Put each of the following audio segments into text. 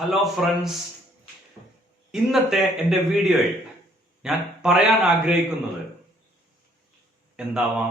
Hello friends, ഇന്നത്തെ എൻ്റെ വീഡിയോയിൽ ഞാൻ പറയാൻ ആഗ്രഹിക്കുന്നത് എന്താവാം,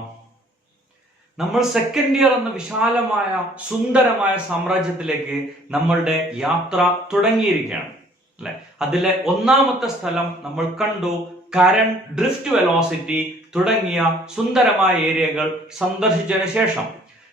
നമ്മൾ സെക്കൻഡ് ഇയർ എന്ന വിശാലമായ സുന്ദരമായ സാമ്രാജ്യത്തിലേക്ക് നമ്മളുടെ യാത്ര തുടങ്ങിയിരിക്കുകയാണ് അല്ലെ. അതിലെ ഒന്നാമത്തെ സ്ഥലം നമ്മൾ കണ്ടു. കറന്റ്, ഡ്രിഫ്റ്റ് വെലോസിറ്റി തുടങ്ങിയ സുന്ദരമായ ഏരിയകൾ സന്ദർശിച്ചതിന് ശേഷം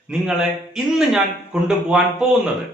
നിങ്ങളെ ഇന്ന് ഞാൻ കൊണ്ടുപോകാൻ പോകുന്നത്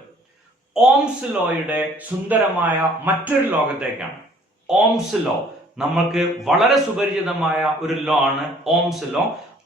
ഓംസ് ലോയുടെ സുന്ദരമായ മറ്റൊരു ലോകത്തേക്കാണ്. ഓംസ് ലോ നമ്മൾക്ക് വളരെ സുപരിചിതമായ ഒരു ലോ ആണ് ഓംസ് ലോ.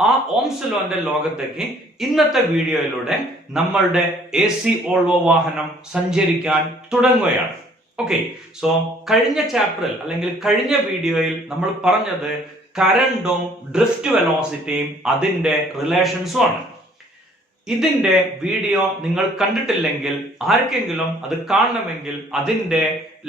ആ ഓംസ് ലോന്റെ ലോകത്തേക്ക് ഇന്നത്തെ വീഡിയോയിലൂടെ നമ്മളുടെ AC വോൾവോ വാഹനം സഞ്ചരിക്കാൻ തുടങ്ങുകയാണ്. ഓക്കെ, സോ കഴിഞ്ഞ ചാപ്റ്ററിൽ അല്ലെങ്കിൽ കഴിഞ്ഞ വീഡിയോയിൽ നമ്മൾ പറഞ്ഞത് കറന്റും ഡ്രിഫ്റ്റ് വെലോസിറ്റിയും അതിന്റെ റിലേഷൻസും ആണ്. ഇതിന്റെ വീഡിയോ നിങ്ങൾ കണ്ടിട്ടില്ലെങ്കിൽ ആർക്കെങ്കിലും അത് കാണണമെങ്കിൽ അതിന്റെ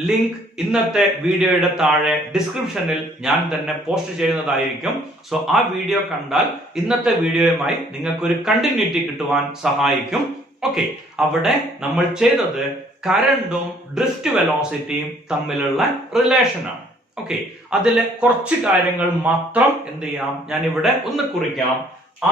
ലിങ്ക് ഇന്നത്തെ വീഡിയോയുടെ താഴെ ഡിസ്ക്രിപ്ഷനിൽ ഞാൻ തന്നെ പോസ്റ്റ് ചെയ്യുന്നതായിരിക്കും. സോ ആ വീഡിയോ കണ്ടാൽ ഇന്നത്തെ വീഡിയോയുമായി നിങ്ങൾക്ക് ഒരു കണ്ടിന്യൂറ്റി കിട്ടുവാൻ സഹായിക്കും. ഓക്കെ, അവിടെ നമ്മൾ ചെയ്തത് കറന്റും ഡ്രിഫ്റ്റ് വെലോസിറ്റിയും തമ്മിലുള്ള റിലേഷൻ ആണ്. ഓക്കെ, അതിലെ കുറച്ച് കാര്യങ്ങൾ മാത്രം എന്ത് ചെയ്യാം, ഞാൻ ഇവിടെ ഒന്ന് കുറിക്കാം.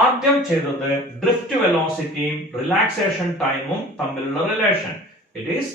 ആദ്യം ചെയ്തത് ഡ്രിഫ്റ്റ് വെലോസിറ്റിയും റിലാക്സേഷൻ ടൈമും തമ്മിലുള്ള റിലേഷൻ. It is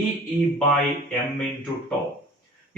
-EE/m × τ.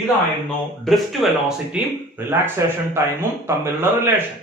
ഇതായിരുന്നു ഡ്രിഫ്റ്റ് വെലോസിറ്റിയും റിലാക്സേഷൻ ടൈമും തമ്മിലുള്ള റിലേഷൻ.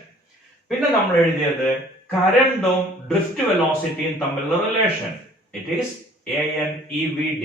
പിന്നെ നമ്മൾ എഴുതിയത് കറന്റും ഡ്രിഫ്റ്റ് വെലോസിറ്റിയും തമ്മിലുള്ള റിലേഷൻ. It is ANEVD.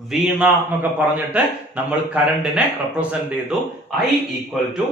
വീണ എന്നൊക്കെ പറഞ്ഞിട്ട് നമ്മൾ കറന്റിനെ റെപ്രസെന്റ് ചെയ്തു. I =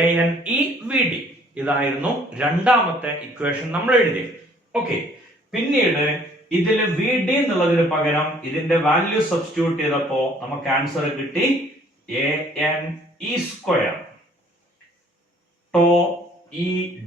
ANEVD. ഇതായിരുന്നു രണ്ടാമത്തെ ഇക്വേഷൻ നമ്മൾ എഴുതി. ഓക്കെ, പിന്നീട് ഇതിൽ VD എന്നുള്ളതിന് പകരം ഇതിന്റെ വാല്യൂ സബ്സ്റ്റിറ്റ്യൂട്ട് ചെയ്തപ്പോ നമുക്ക് ആൻസർ കിട്ടി ANE²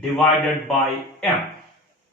τE/m.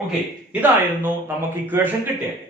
ഓക്കെ, ഇതായിരുന്നു നമുക്ക് ഇക്വേഷൻ കിട്ടിയത്.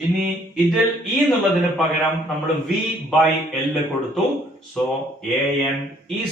ഇനി ഇതിൽ E എന്നുള്ളതിന് പകരം നമ്മൾ V/L കൊടുത്തു. So ANE²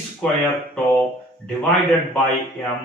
τ/m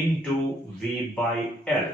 × V/L.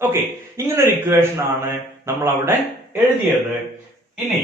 Okay, ഇങ്ങനൊരു ഇക്വേഷൻ ആണ് നമ്മൾ അവിടെ എഴുതിയത്. ഇനി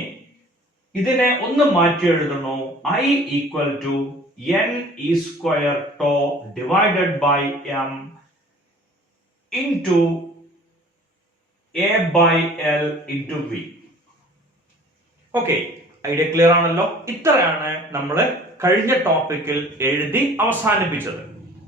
ഇതിനെ ഒന്ന് മാറ്റി എഴുതുന്നു. I = NE² τ/m × A/L × V. Okay, idea clear ആണല്ലോ. ഇത്രയാണ് നമ്മൾ കഴിഞ്ഞ ടോപ്പിക്കിൽ എഴുതി അവസാനിപ്പിച്ചത്.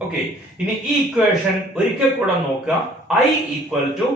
ഓക്കെ, ഇനി ഈ ഇക്വേഷൻ ഒരിക്കൽ കൂടെ നോക്കുക. I =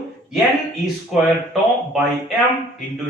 NE² τ/m ×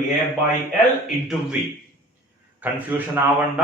A/L × V. Confusion ആവണ്ട.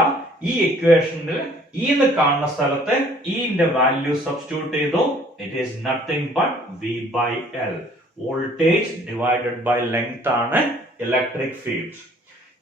ഈ ഇക്വേഷനിൽ E എന്ന് കാണുന്ന സ്ഥലത്ത് E ന്റെ വാല്യൂ സബ്സ്റ്റിറ്റ്യൂട്ട് ചെയ്തു. It is nothing but V/L. Voltage divided by length ആണ് ഇലക്ട്രിക് ഫീൽഡ്.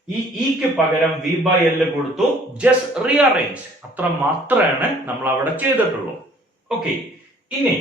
ഈ ഇക്ക് പകരം V/L കൊടുത്തു. ജസ്റ്റ് റീഅറേഞ്ച്, അത്ര മാത്രമാണ് നമ്മൾ അവിടെ ചെയ്തിട്ടുള്ളൂ. ഓക്കെ, ഇനി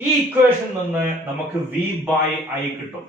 ഈ ഇക്വേഷൻ നിന്ന് നമുക്ക് V/I കിട്ടും.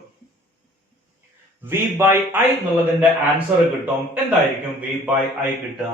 V/I എന്നുള്ളതിന്റെ ആൻസർ കിട്ടും. എന്തായിരിക്കും V/I കിട്ടുക?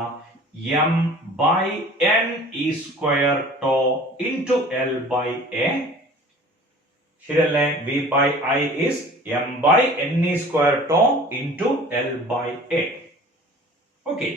m/NE² τ × L/A. ശരിയല്ലേ? V/I is m/NE² τ × L/A. Okay,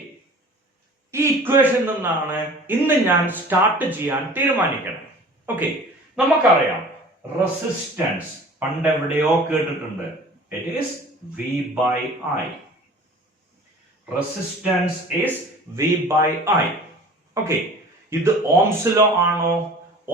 ഈ ഇക്വേഷൻ നിന്നാണ് ഇന്ന് ഞാൻ സ്റ്റാർട്ട് ചെയ്യാൻ തീരുമാനിക്കണം. ഓക്കെ, നമുക്കറിയാം റെസിസ്റ്റൻസ് പണ്ട് എവിടെയോ കേട്ടിട്ടുണ്ട്. It is V/I. Resistance is V/I. Okay, ഇത് ഓംസ് ലോ ആണോ?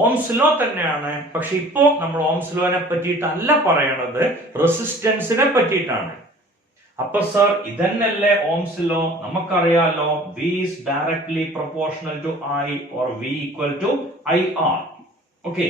ഓംസ് ലോ തന്നെയാണ്. പക്ഷെ ഇപ്പോ നമ്മൾ ഓംസ് ലോനെ പറ്റിയിട്ടല്ല പറയണത്, റെസിസ്റ്റൻസിനെ പറ്റിയിട്ടാണ്. അപ്പൊ സർ, ഇതന്നല്ലേ ഓംസ് ലോ? നമുക്കറിയാലോ V is directly proportional to I or V = IR. Okay,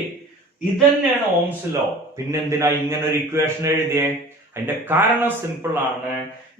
ഇതന്നെയാണ് ഓംസ് ലോ. പിന്നെന്തിനാ ഇങ്ങനെ ഒരു ഇക്വേഷൻ എഴുതിയേ? അതിന്റെ കാരണം സിമ്പിൾ ആണ്.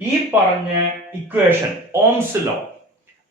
ഈ പറഞ്ഞ equation Ohm's law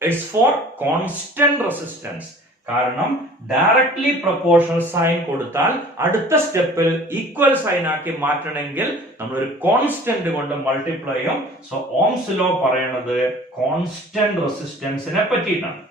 it's for constant resistance. കാരണം ഡയറക്ട്ലി പ്രൊപ്പോർഷണൽ സൈൻ കൊടുത്താൽ അടുത്ത സ്റ്റെപ്പിൽ ഈക്വൽ സൈൻ ആക്കി മാറ്റണമെങ്കിൽ നമ്മൾ ഒരു കോൺസ്റ്റന്റ് കൊണ്ട് മൾട്ടിപ്ലൈ ചെയ്യും. സോ ഓംസ് ലോ പറയണത് കോൺസ്റ്റന്റ് റെസിസ്റ്റൻസിനെ പറ്റിയിട്ടാണ്.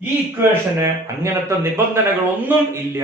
ഈ ഇക്വേഷന് അങ്ങനത്തെ നിബന്ധനകളൊന്നും ഇല്ല.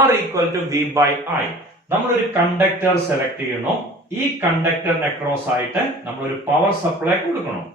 R = V/I. നമ്മളൊരു കണ്ടക്ടർ സെലക്ട് ചെയ്യണം. ഈ കണ്ടക്ടറിന് അക്രോസ് ആയിട്ട് നമ്മൾ ഒരു പവർ സപ്ലൈ കൊടുക്കണം.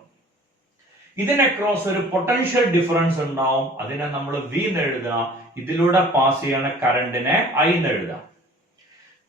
ഇതിന് അക്രോസ് ഒരു പൊട്ടൻഷ്യൽ ഡിഫറൻസ് ഉണ്ടാവും. അതിനെ നമ്മൾ വി എന്ന് എഴുതുക. ഇതിലൂടെ പാസ് ചെയ്യണ കറണ്ടിനെ ഐ എന്ന് എഴുതുക.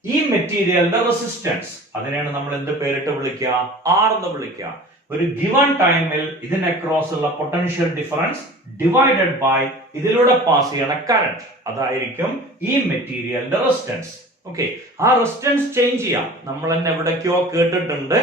ഈ മെറ്റീരിയലിന്റെ റെസിസ്റ്റൻസ് അതിനെയാണ് നമ്മൾ എന്ത് പേരിട്ട് വിളിക്കുക? ആർ എന്ന് വിളിക്കുക. ഒരു ഗിവൺ ടൈമിൽ ഇതിന് അക്രോസ് ഉള്ള പൊട്ടൻഷ്യൽ ഡിഫറൻസ് ഡിവൈഡഡ് ബൈ ഇതിലൂടെ പാസ് ചെയ്യണ കറണ്ട്, അതായിരിക്കും ഈ മെറ്റീരിയലിന്റെ റെസിസ്റ്റൻസ്. ഓക്കെ, ആ റെസിസ്റ്റൻസ് ചേഞ്ച് ചെയ്യാം. നമ്മൾ തന്നെ എവിടേക്കോ കേട്ടിട്ടുണ്ട്.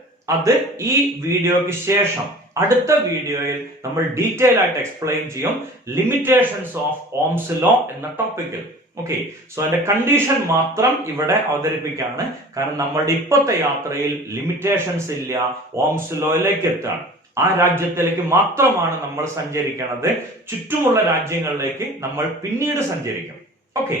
അത് ഈ വീഡിയോക്ക് ശേഷം അടുത്ത വീഡിയോയിൽ നമ്മൾ ഡീറ്റെയിൽ ആയിട്ട് എക്സ്പ്ലെയിൻ ചെയ്യും. ലിമിറ്റേഷൻസ് ഓഫ് ഓംസ് ലോ എന്ന ടോപ്പിക്കിൽ. ഓക്കെ, സോ അതിന്റെ കണ്ടീഷൻ മാത്രം ഇവിടെ അവതരിപ്പിക്കാണ്. കാരണം നമ്മളുടെ ഇപ്പോഴത്തെ യാത്രയിൽ ലിമിറ്റേഷൻസ് ഇല്ല, ഓംസ് ലോയിലേക്ക് എത്താണ്. ആ രാജ്യത്തിലേക്ക് മാത്രമാണ് നമ്മൾ സഞ്ചരിക്കുന്നത്. ചുറ്റുമുള്ള രാജ്യങ്ങളിലേക്ക് നമ്മൾ പിന്നീട് സഞ്ചരിക്കും. ഓക്കെ,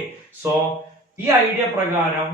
സോ ഈ ഐഡിയ പ്രകാരം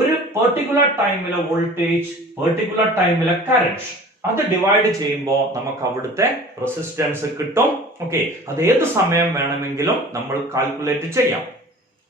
ഒരു പെർട്ടിക്കുലർ ടൈമിലെ വോൾട്ടേജ്, പെർട്ടിക്കുലർ ടൈമിലെ കറന്റ്, അത് ഡിവൈഡ് ചെയ്യുമ്പോൾ നമുക്ക് അവിടുത്തെ റെസിസ്റ്റൻസ് കിട്ടും. ഓക്കെ, അത് ഏത് സമയം വേണമെങ്കിലും നമ്മൾ കാൽക്കുലേറ്റ് ചെയ്യാം.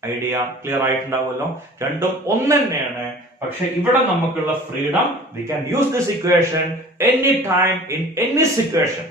ഐഡിയ ക്ലിയർ ആയിട്ടുണ്ടാവുമല്ലോ. രണ്ടും ഒന്ന് തന്നെയാണ്. പക്ഷെ ഇവിടെ നമുക്കുള്ള freedom, we can use this equation any time in any situation.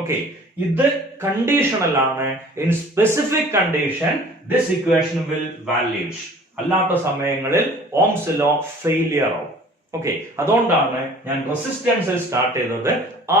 Okay, ഇത് കണ്ടീഷണൽ ആണ്. In specific condition this equation will valid. അല്ലാത്ത സമയങ്ങളിൽ ഓംസ് ലോ ഫെയിലിയർ ആവും. ഓക്കെ, അതുകൊണ്ടാണ് ഞാൻ റെസിസ്റ്റൻസിൽ സ്റ്റാർട്ട് ചെയ്തത്.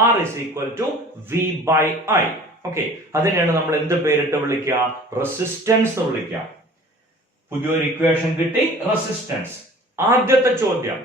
R is equal to V by I. Okay, അതിനെയാണ് നമ്മൾ എന്ത് പേരിട്ട് വിളിക്കുക? റെസിസ്റ്റൻസ് വിളിക്കുക. പുതിയൊരു ഇക്വേഷൻ കിട്ടി, റെസിസ്റ്റൻസ്. ആദ്യത്തെ ചോദ്യം,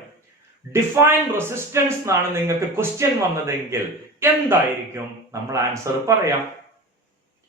ഡിഫൈൻ റെസിസ്റ്റൻസ് എന്നാണ് നിങ്ങൾക്ക് ക്വസ്റ്റ്യൻ വന്നതെങ്കിൽ എന്തായിരിക്കും നമ്മൾ ആൻസർ പറയാം?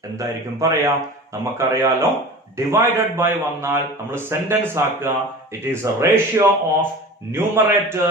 എന്തായിരിക്കും പറയാം? നമുക്കറിയാലോ, ഡിവൈഡഡ് ബൈ വന്നാൽ നമ്മൾ സെന്റൻസ് ആക്കുക. It is a ratio of numerator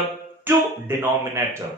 to denominator.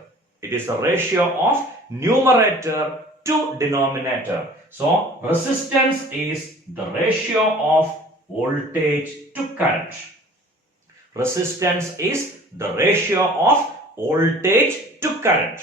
It is a ratio of numerator to denominator. So resistance is the ratio of voltage to current. Resistance is the ratio of voltage to current.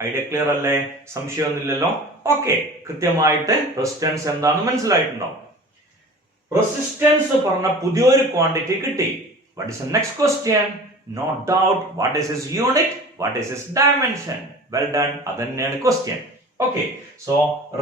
Idea clear അല്ലേ? സംശയമൊന്നുമില്ലല്ലോ. Okay, കൃത്യമായിട്ട് resistance എന്താണെന്ന് മനസ്സിലായിട്ടുണ്ടാവും. Resistance പറഞ്ഞ പുതിയൊരു quantity കിട്ടി. What is the next question? No doubt. What is its unit? What is its dimension? Well done. അതന്നെയാണ് question. Okay, so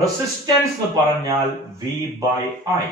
resistance എന്ന് പറഞ്ഞാൽ V by I.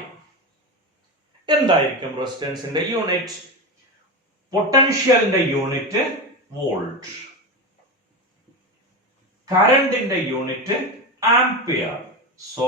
എന്തായിരിക്കും റെസിസ്റ്റൻസിന്റെ യൂണിറ്റ്? പൊട്ടൻഷ്യലിന്റെ യൂണിറ്റ് വോൾട്ട്, കറന്റിന്റെ യൂണിറ്റ് ആംപിയർ. സോ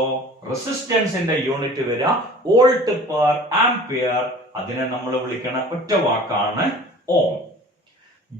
റെസിസ്റ്റൻസിന്റെ unit വരിക volt per ampere. അതിനെ നമ്മൾ വിളിക്കണ ഒറ്റ വാക്കാണ് ഓം.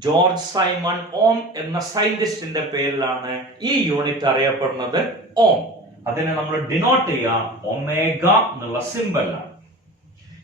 ജോർജ് സൈമൺ ഓം എന്ന സയന്റിസ്റ്റിന്റെ പേരിലാണ് ഈ യൂണിറ്റ് അറിയപ്പെടുന്നത്, ഓം. അതിനെ നമ്മൾ ഡിനോട്ട് ചെയ്യുക ഒമേഗ എന്നുള്ള സിമ്പലാണ്.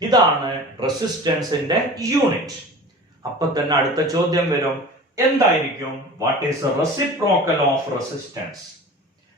ഇതാണ് റെസിസ്റ്റൻസിന്റെ യൂണിറ്റ്. അപ്പൊ തന്നെ അടുത്ത ചോദ്യം വരും, എന്തായിരിക്കും what is reciprocal of resistance?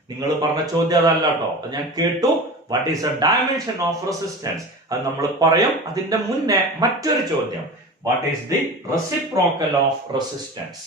നിങ്ങൾ പറഞ്ഞ ചോദ്യം അതല്ല കേട്ടോ, അത് ഞാൻ കേട്ടു. What is A dimension of resistance? അത് നമ്മൾ പറയും. അതിന്റെ മുന്നേ മറ്റൊരു ചോദ്യം, what is the reciprocal of resistance?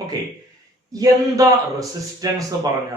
Okay, എന്താ റെസിസ്റ്റൻസ് പറഞ്ഞ?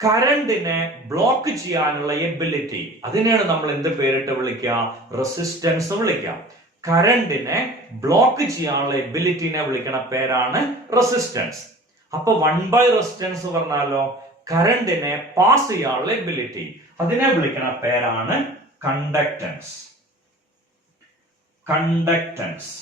കറണ്ടിനെ ബ്ലോക്ക് ചെയ്യാനുള്ള എബിലിറ്റി, അതിനെയാണ് നമ്മൾ എന്ത് പേരിട്ട് വിളിക്കുക? റെസിസ്റ്റൻസ് വിളിക്കുക. കറണ്ടിനെ ബ്ലോക്ക് ചെയ്യാനുള്ള എബിലിറ്റിനെ വിളിക്കണ പേരാണ് റെസിസ്റ്റൻസ്. അപ്പൊ 1 റെസിസ്റ്റൻസ് പറഞ്ഞാലോ, കറണ്ടിനെ പാസ് ചെയ്യാനുള്ള എബിലിറ്റി, അതിനെ വിളിക്കണ പേരാണ് കണ്ടക്ടൻസ്. കണ്ടക്ടൻസ്.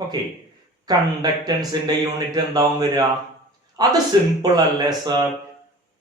ഓക്കെ, കണ്ടക്ടൻസിന്റെ യൂണിറ്റ് എന്താവും വരിക? അത് സിമ്പിൾ അല്ലേ സർ?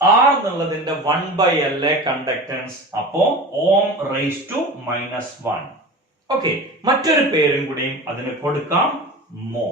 ആർ എന്നുള്ളതിന്റെ 1 അല്ലേ കണ്ടക്ടൻസ്? അപ്പോ ഓം റേസ് ടു -1. ഓക്കെ, മറ്റൊരു പേരും കൂടിയും അതിന് കൊടുക്കാം, മോ.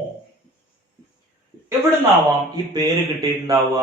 എവിടുന്നാവാം ഈ പേര് കിട്ടിയിട്ടുണ്ടാവുക?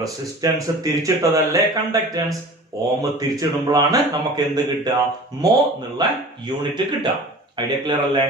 Resistance തിരിച്ചിട്ടതല്ലേ conductance. ഓം തിരിച്ചിടുമ്പോഴാണ് നമുക്ക് എന്ത് കിട്ടുക? മോ എന്നുള്ള യൂണിറ്റ് കിട്ടുക. ഐഡിയ ക്ലിയർ അല്ലേ?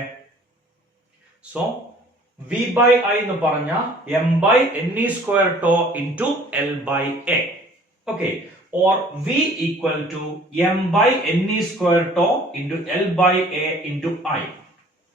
സോ V by I എന്ന് പറഞ്ഞ m by ne square tau into L by A. Okay, or V equal to m by ne square tau into L by A into I.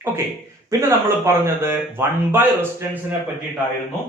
Okay, പിന്നെ നമ്മൾ പറഞ്ഞത് 1 റെസിസ്റ്റൻസിനെ പറ്റിയിട്ടായിരുന്നു.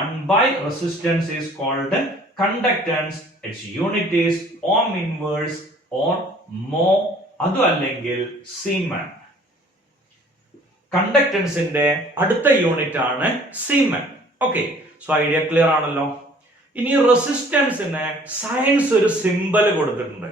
1 resistance is called conductance. Its unit is ohm inverse or mho, adu അല്ലെങ്കിൽ Siemens. കണ്ടക്ടൻസിന്റെ അടുത്ത unit ആണ് siemens. Okay, so idea clear ആണല്ലോ. ഇനി റെസിസ്റ്റൻസിന് science ഒരു symbol കൊടുത്തിട്ടുണ്ട്.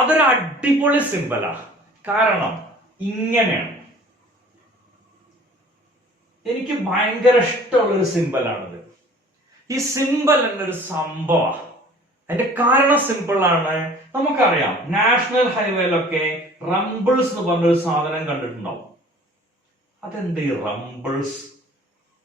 അതൊരു അടിപൊളി സിമ്പലാ. കാരണം ഇങ്ങനെയാണ്. എനിക്ക് ഭയങ്കര ഇഷ്ടമുള്ള ഒരു സിമ്പലാണിത്. ഈ സിമ്പൽ എന്നൊരു സംഭവം. അതിന്റെ കാരണം സിമ്പിൾ ആണ്. നമുക്കറിയാം, നാഷണൽ ഹൈവേയിലൊക്കെ റംബിൾസ് എന്ന് പറഞ്ഞൊരു സാധനം കണ്ടിട്ടുണ്ടാവും. അതെന്ത് ഈ റംബിൾസ്?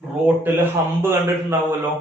റോട്ടില് ഹമ്പ് കണ്ടിട്ടുണ്ടാവുമല്ലോ.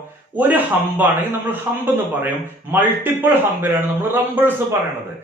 ഒരു ഹമ്പാണെങ്കിൽ നമ്മൾ ഹമ്പ് എന്ന് പറയും. മൾട്ടിപ്പിൾ ഹമ്പിനാണ് നമ്മൾ റംബിൾസ് പറയണത്.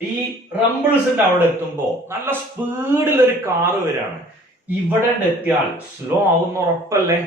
ഈ റംബിൾസിന്റെ അവിടെ എത്തുമ്പോ നല്ല സ്പീഡിൽ ഒരു കാറ് വരാണ്. ഇവിടെ എത്തിയാൽ സ്ലോ ആവുന്ന ഉറപ്പല്ലേ?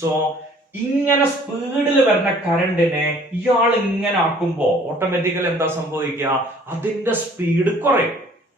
സോ ഇങ്ങനെ സ്പീഡിൽ വരുന്ന കറണ്ടിനെ ഇയാൾ ഇങ്ങനെ ആക്കുമ്പോ ഓട്ടോമാറ്റിക്കലി എന്താ സംഭവിക്കുക? അതിന്റെ സ്പീഡ് കുറയും.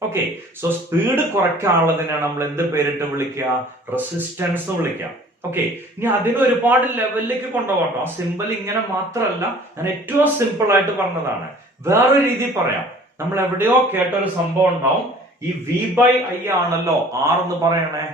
ഓക്കെ, സോ സ്പീഡ് കുറയ്ക്കാനുള്ളതിനെ നമ്മൾ എന്ത് പേരിട്ട് വിളിക്കുക? റെസിസ്റ്റൻസ് എന്ന് വിളിക്കാം. ഓക്കെ, ഇനി അതിന് ഒരുപാട് ലെവലിലേക്ക് കൊണ്ടുപോകട്ടോ. സിമ്പിൾ ഇങ്ങനെ മാത്രമല്ല, ഞാൻ ഏറ്റവും സിമ്പിൾ ആയിട്ട് പറഞ്ഞതാണ്. വേറെ രീതി പറയാം. നമ്മൾ എവിടെയോ കേട്ട ഒരു സംഭവം ഉണ്ടാവും. ഈ V by I ആണല്ലോ R എന്ന് പറയണേ.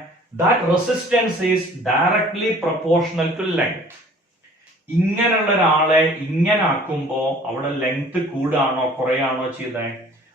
That resistance is directly proportional to length. ഇങ്ങനെയുള്ള ഒരാളെ ഇങ്ങനെ ആക്കുമ്പോ അവിടെ ലെങ്ത് കൂടുകയാണോ കുറയാണോ ചെയ്തേ?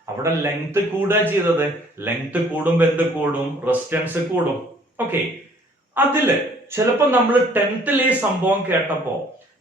അവിടെ ലെങ്ത് കൂടുക ചെയ്തത്. ലെങ്ത് കൂടുമ്പോ എന്ത് കൂടും? റെസിസ്റ്റൻസ് കൂടും. ഓക്കെ, അതില് ചിലപ്പോ നമ്മൾ 10th ഈ സംഭവം കേട്ടപ്പോ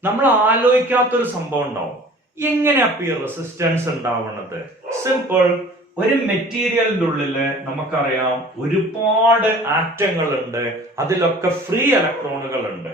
നമ്മൾ ആലോചിക്കാത്തൊരു സംഭവം ഉണ്ടാവും. എങ്ങനെയാ ഈ റെസിസ്റ്റൻസ് ഉണ്ടാവുന്നത്? സിമ്പിൾ. ഒരു മെറ്റീരിയലിന്റെ ഉള്ളില് നമുക്കറിയാം ഒരുപാട് ആറ്റങ്ങൾ ഉണ്ട്. അതിലൊക്കെ ഫ്രീ ഇലക്ട്രോണുകൾ ഉണ്ട്.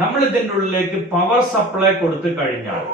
നമ്മൾ ഇതിന്റെ ഉള്ളിലേക്ക് പവർ സപ്ലൈ കൊടുത്തു കഴിഞ്ഞാൽ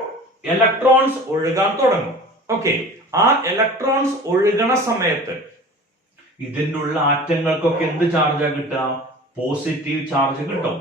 ഇലക്ട്രോൺസ് ഒഴുകാൻ തുടങ്ങും. ഓക്കെ, ആ ഇലക്ട്രോൺസ് ഒഴുകണ സമയത്ത് ഇതിന്റെ ഉള്ള ആറ്റങ്ങൾക്കൊക്കെ എന്ത് ചാർജാ കിട്ടുക? പോസിറ്റീവ് ചാർജ് കിട്ടും.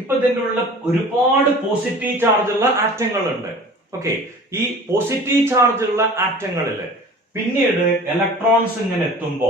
ഇപ്പൊ ഇതിന്റെ ഉള്ള ഒരുപാട് പോസിറ്റീവ് ചാർജ് ഉള്ള ആറ്റങ്ങൾ ഉണ്ട്. ഓക്കെ, ഈ പോസിറ്റീവ് ചാർജ് ഉള്ള ആറ്റങ്ങളില് പിന്നീട് ഇലക്ട്രോൺസ് ഇങ്ങനെ എത്തുമ്പോ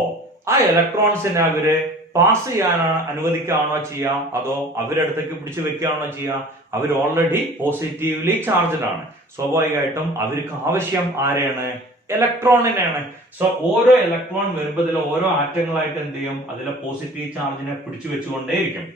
ആ ഇലക്ട്രോൺസിനെ അവര് പാസ് ചെയ്യാനാണ് അനുവദിക്കുകയാണോ ചെയ്യാം, അതോ അവരടുത്തേക്ക് പിടിച്ചു വെക്കുകയാണോ ചെയ്യാം? അവർ ഓൾറെഡി പോസിറ്റീവ്ലി ചാർജ്ഡ് ആണ്. സ്വാഭാവികമായിട്ടും അവർക്ക് ആവശ്യം ആരെയാണ്? ഇലക്ട്രോണിനെയാണ്. സോ ഓരോ ഇലക്ട്രോൺ വരുമ്പോ ഇതിൽ ഓരോ ആറ്റങ്ങളായിട്ട് എന്ത് ചെയ്യും? അതിലെ പോസിറ്റീവ് ചാർജിനെ പിടിച്ചു വെച്ചുകൊണ്ടേയിരിക്കും.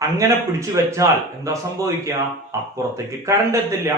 അങ്ങനെ പിടിച്ചു വെച്ചാൽ എന്താ സംഭവിക്കുക? അപ്പുറത്തേക്ക് കറണ്ട് എത്തില്ല.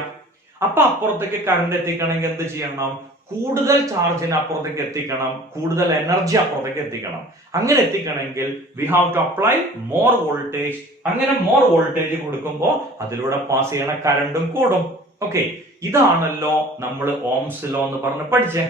അപ്പൊ അപ്പുറത്തേക്ക് കറണ്ട് എത്തിക്കണമെങ്കിൽ എന്ത് ചെയ്യണം? കൂടുതൽ ചാർജിനെ അപ്പുറത്തേക്ക് എത്തിക്കണം, കൂടുതൽ എനർജി അപ്പുറത്തേക്ക് എത്തിക്കണം. അങ്ങനെ എത്തിക്കണമെങ്കിൽ we have to apply more voltage. അങ്ങനെ മോർ വോൾട്ടേജ് കൊടുക്കുമ്പോൾ അതിലൂടെ പാസ് ചെയ്യണ കറണ്ടും കൂടും. ഓക്കെ, ഇതാണല്ലോ നമ്മൾ ഓംസ് ലോ എന്ന് പറഞ്ഞ് പഠിച്ചേ.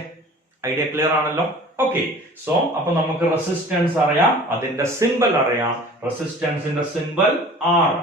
ഐഡിയ ക്ലിയർ ആണല്ലോ? ഓക്കെ, സോ അപ്പൊ നമുക്ക് റെസിസ്റ്റൻസ് അറിയാം, അതിന്റെ സിമ്പൽ അറിയാം. റെസിസ്റ്റൻസിന്റെ സിമ്പൽ R.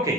ഓക്കെ,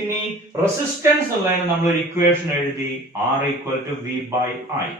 ഇനി റെസിസ്റ്റൻസ് ഉള്ളതിന് നമ്മൾ ഒരു ഇക്വേഷൻ എഴുതി. R equal to V by I.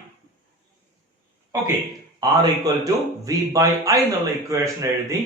Okay, R equal to V by I എന്നുള്ള ഇക്വേഷൻ എഴുതി.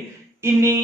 ഇനി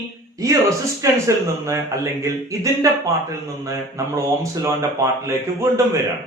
ഈ റെസിസ്റ്റൻസിൽ നിന്ന് അല്ലെങ്കിൽ ഇതിന്റെ പാർട്ടിൽ നിന്ന് നമ്മൾ ഓംസ് ലോന്റെ പാർട്ടിലേക്ക് വീണ്ടും വരാണ്.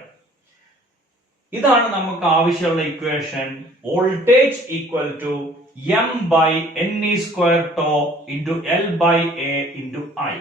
ഇതാണ് നമുക്ക് ആവശ്യമുള്ള equation. Voltage equal to M by NE square tau into L by A into I.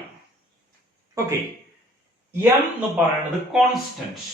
Okay, M എന്ന് പറയുന്നത് കോൺസ്റ്റന്റ്,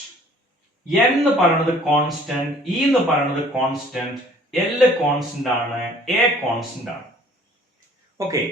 N എന്ന് പറയുന്നത് കോൺസ്റ്റന്റ്, E എന്ന് പറയുന്നത് കോൺസ്റ്റന്റ്, L കോൺസ്റ്റന്റ് ആണ്, A കോൺസ്റ്റന്റ് ആണ്. ഓക്കെ,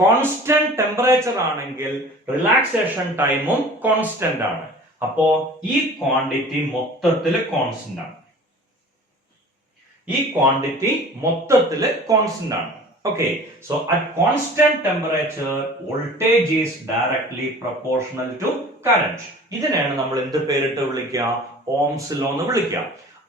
കോൺസ്റ്റന്റ് ടെമ്പറേച്ചർ ആണെങ്കിൽ റിലാക്സേഷൻ ടൈമും കോൺസ്റ്റന്റ് ആണ്. അപ്പോ ഈ ക്വാണ്ടിറ്റി മൊത്തത്തില് കോൺസ്റ്റന്റ് ആണ്. ഈ ക്വാണ്ടിറ്റി മൊത്തത്തില് കോൺസ്റ്റന്റ് ആണ്. Okay, so at constant temperature, voltage is directly proportional to current. ഇതിനെയാണ് നമ്മൾ എന്ത് പേരിട്ട് വിളിക്കുക? ഓംസ് ലോ എന്ന് വിളിക്കുക.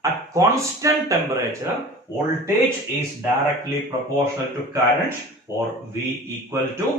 At constant temperature, voltage is directly proportional to current, or V equal to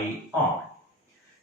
IR.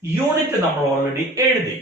Unit നമ്മൾ ഓൾറെഡി എഴുതി.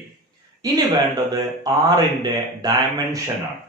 ഇനി വേണ്ടത് R ന്റെ ഡയമെൻഷൻ ആണ്.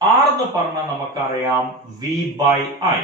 R എന്ന് പറഞ്ഞാൽ നമുക്കറിയാം V by I.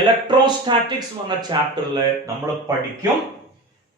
ഇലക്ട്രോസ്റ്റാറ്റിക്സ് എന്ന ചാപ്റ്ററില് നമ്മൾ പഠിക്കും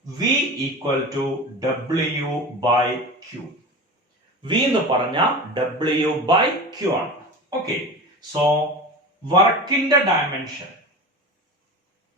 V equal to W by Q. V എന്ന് പറഞ്ഞ W by Q ആണ്. ഓക്കെ, സോ വർക്കിന്റെ ഡയമെൻഷൻ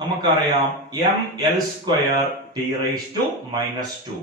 നമുക്കറിയാം ML square T raised to -2.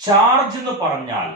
Charge എന്ന് പറഞ്ഞാൽ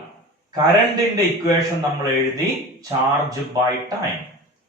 കറണ്ടിന്റെ ഇക്വേഷൻ നമ്മൾ എഴുതി, ചാർജ് ബൈ ടൈം.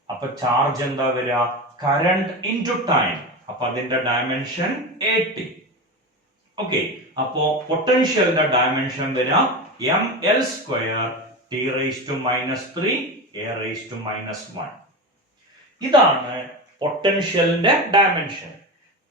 അപ്പൊ ചാർജ് എന്താ വരിക? Current into time. അപ്പൊ അതിന്റെ ഡയമെൻഷൻ 80. ഓക്കെ, അപ്പോ പൊട്ടൻഷ്യലിന്റെ ഡയമെൻഷൻ വരാം ml² t⁻³ a⁻⁻1. ഇതാണ് പൊട്ടൻഷ്യലിന്റെ ഡയമെൻഷൻ.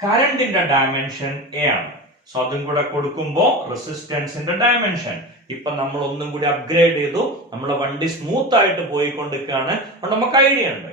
കറന്റിന്റെ ഡയമെൻഷൻ എ ആണ്. സോ അതും കൂടെ കൊടുക്കുമ്പോ റെസിസ്റ്റൻസിന്റെ ഡയമെൻഷൻ ഇപ്പൊ നമ്മൾ ഒന്നും കൂടി അപ്ഗ്രേഡ് ചെയ്തു. നമ്മളെ വണ്ടി സ്മൂത്ത് ആയിട്ട് പോയിക്കൊണ്ടിരിക്കുകയാണ്. അപ്പൊ നമുക്ക് ഐഡിയ ഉണ്ട്.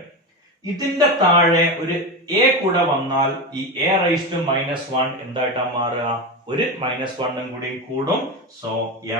ഇതിന്റെ താഴെ ഒരു എ കൂടെ വന്നാൽ ഈ a⁻⁻1 എന്തായിട്ടാ മാറുക? ഒരു -1 കൂടി കൂടും. So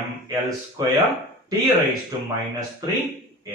ml² t⁻³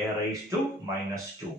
a⁻².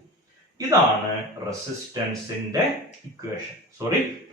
ഇതാണ് റെസിസ്റ്റൻസിന്റെ ഇക്വേഷൻ,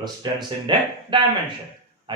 റെസിസ്റ്റൻസിന്റെ ഡയമെൻഷൻ.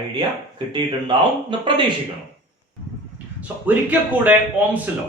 ഐഡിയ കിട്ടിയിട്ടുണ്ടാവും എന്ന് പ്രതീക്ഷിക്കണം. സോ ഒരിക്കൽ കൂടെ Ohm's law,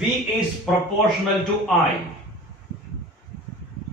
V is proportional to I.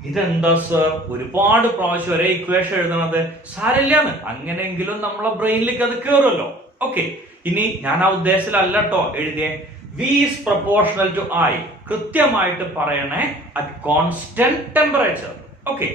ഇതെന്താ സർ ഒരുപാട് പ്രാവശ്യം ഒരേ ഇക്വേഷൻ എഴുതണത്? സാരമില്ലാന്ന്, അങ്ങനെയെങ്കിലും നമ്മളെ ബ്രെയിനിലേക്ക് അത് കേറുമല്ലോ. ഓക്കെ, ഇനി ഞാൻ ആ ഉദ്ദേശത്തിലല്ല കേട്ടോ എഴുതിയേ. V is proportional to I കൃത്യമായിട്ട് പറയണേ at constant temperature. ഓക്കെ,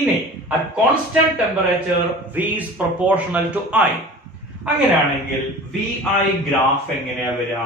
ഇനി at constant temperature V is proportional to I. അങ്ങനെയാണെങ്കിൽ VI ഗ്രാഫ് എങ്ങനെയാ വരിക?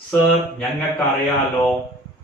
സർ ഞങ്ങൾക്ക് അറിയാലോ,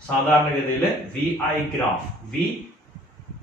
സാധാരണഗതിയിൽ VI ഗ്രാഫ് V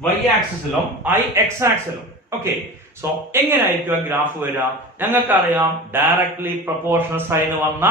y ആക്സിസിലും I x ആക്സിസിലും. ഓക്കെ, സോ എങ്ങനെയായിരിക്കും ഗ്രാഫ് വരിക? ഞങ്ങൾക്കറിയാം ഡയറക്ട്ലി പ്രൊപ്പോർഷണൽ സൈൻ വന്ന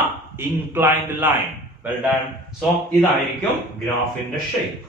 inclined line. Well done. So ഇതായിരിക്കും ഗ്രാഫിന്റെ shape.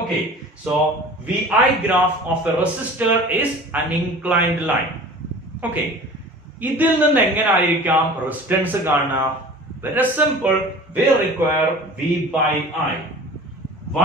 Okay, so VI graph of a resistor is an inclined line. Okay, ഇതിൽ നിന്ന് എങ്ങനെ ആയിരിക്കാം റെസിസ്റ്റൻസ് കാണുക? Very simple, we require V by I.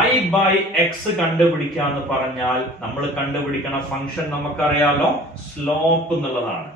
Y by X കണ്ടുപിടിക്കാന്ന് പറഞ്ഞാൽ നമ്മൾ കണ്ടുപിടിക്കുന്ന ഫംഗ്ഷൻ നമുക്കറിയാലോ, സ്ലോപ്പ് എന്നുള്ളതാണ്.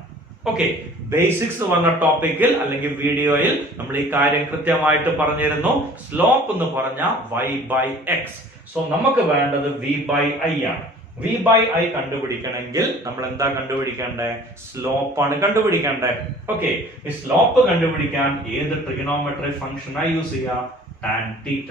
ഓക്കെ, ബേസിക്സ് വന്ന ടോപ്പിക്കിൽ അല്ലെങ്കിൽ വീഡിയോയിൽ നമ്മൾ ഈ കാര്യം കൃത്യമായിട്ട് പറഞ്ഞിരുന്നു. സ്ലോപ്പ് എന്ന് പറഞ്ഞ Y by X. സോ നമുക്ക് വേണ്ടത് V by I ആണ്. V by I കണ്ടുപിടിക്കണമെങ്കിൽ നമ്മൾ എന്താ കണ്ടുപിടിക്കേണ്ടത്? സ്ലോപ്പ് ആണ് കണ്ടുപിടിക്കേണ്ടത്. ഓക്കെ, ഈ സ്ലോപ്പ് കണ്ടുപിടിക്കാൻ ഏത് ട്രിഗണോമെട്രി ഫംഗ്ഷനാ യൂസ് ചെയ്യുക? Tan theta.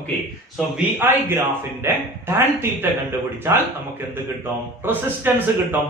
Okay, so VI ഗ്രാഫിന്റെ ടാൻ തീറ്റ കണ്ടുപിടിച്ചാൽ നമുക്ക് എന്ത് കിട്ടും? റെസിസ്റ്റൻസ് കിട്ടും.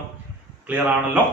ക്ലിയർ ആണല്ലോ?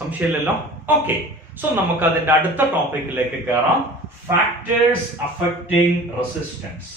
സംശയമില്ലല്ലോ? ഓക്കെ, സോ നമുക്ക് അതിന്റെ അടുത്ത ടോപ്പിക്കിലേക്ക് കയറാം. Factors affecting resistance.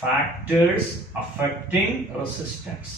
Factors affecting resistance.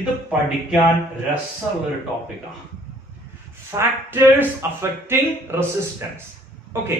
ഇത് പഠിക്കാൻ രസമുള്ള ഒരു ടോപ്പിക്കാണ്. Factors affecting resistance. ഓക്കെ,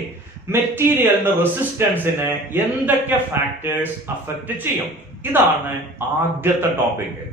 മെറ്റീരിയലിന്റെ റെസിസ്റ്റൻസിനെ എന്തൊക്കെ ഫാക്ടേഴ്സ് അഫക്റ്റ് ചെയ്യും? ഇതാണ് ആദ്യത്തെ ടോപ്പിക്.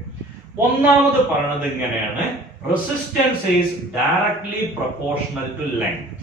ഒന്നാമത് പറയുന്നത് ഇങ്ങനെയാണ്: resistance is directly proportional to length.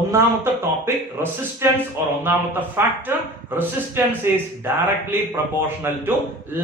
ഒന്നാമത്തെ ടോപ്പിക് റെസിസ്റ്റൻസ് ഓർ ഒന്നാമത്തെ factor resistance is directly proportional to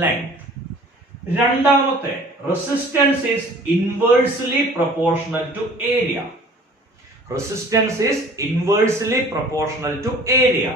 length. രണ്ടാമത്തെ resistance is inversely proportional to area. Resistance is inversely proportional to area.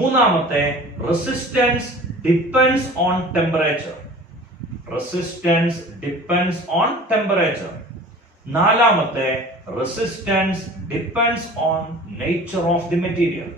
മൂന്നാമത്തെ resistance depends on temperature. Resistance depends on temperature. നാലാമത്തെ resistance depends on nature of the material.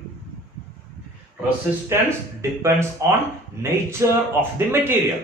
Resistance depends on nature of the material.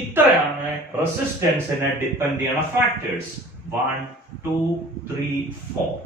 ഇത്രയാണ് റെസിസ്റ്റൻസിനെ depend ചെയ്യുന്ന factors. 1, 2, 3, 4.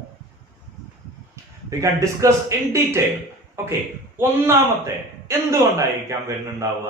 We can discuss in detail. Okay, ഒന്നാമത്തെ എന്തുകൊണ്ടായിരിക്കാം വരുന്നുണ്ടാവുക?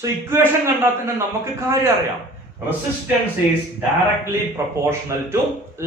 So equation കണ്ടാൽ തന്നെ നമുക്ക് കാര്യം അറിയാം. Resistance is directly proportional to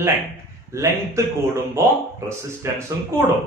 length. Length കൂടുമ്പോ റെസിസ്റ്റൻസും കൂടും.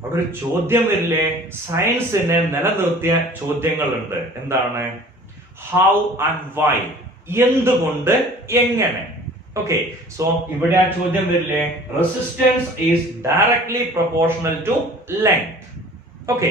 അവിടെ ഒരു ചോദ്യം വരില്ലേ? സയൻസിനെ നിലനിർത്തിയ ചോദ്യങ്ങളുണ്ട്. എന്താണ്? How and why. എന്തുകൊണ്ട്, എങ്ങനെ. ഓക്കെ, സോ ഇവിടെ ആ ചോദ്യം വരില്ലേ? Resistance is directly proportional to length. Okay,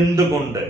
എന്തുകൊണ്ട്?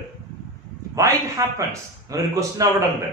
വൈ ഇറ്റ് ഹാപ്പൻസ് ഒരു ക്വസ്റ്റ്യൻ അവിടെ ഉണ്ട്.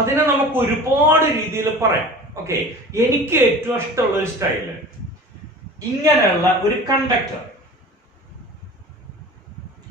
അതിനെ നമുക്ക് ഒരുപാട് രീതിയിൽ പറയാം. ഓക്കെ, എനിക്ക് ഏറ്റവും ഇഷ്ടമുള്ള ഒരു സ്റ്റൈല് ഇങ്ങനെയുള്ള ഒരു കണ്ടക്ടർ.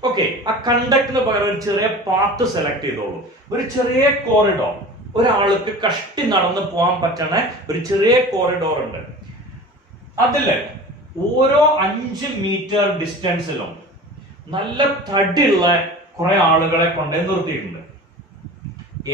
ഓക്കെ, ആ കണ്ടക്ടറിന് പകരം ഒരു ചെറിയ പാത്ത് സെലക്ട് ചെയ്തോളൂ. ഒരു ചെറിയ കോറിഡോർ, ഒരാൾക്ക് കഷ്ടി നടന്നു പോകാൻ പറ്റണ ഒരു ചെറിയ കോറിഡോർ ഉണ്ട്. അതില് ഓരോ 5 മീറ്റർ ഡിസ്റ്റൻസിലും നല്ല തടിയുള്ള കുറെ ആളുകളെ കൊണ്ടേ നിർത്തിയിട്ടുണ്ട്.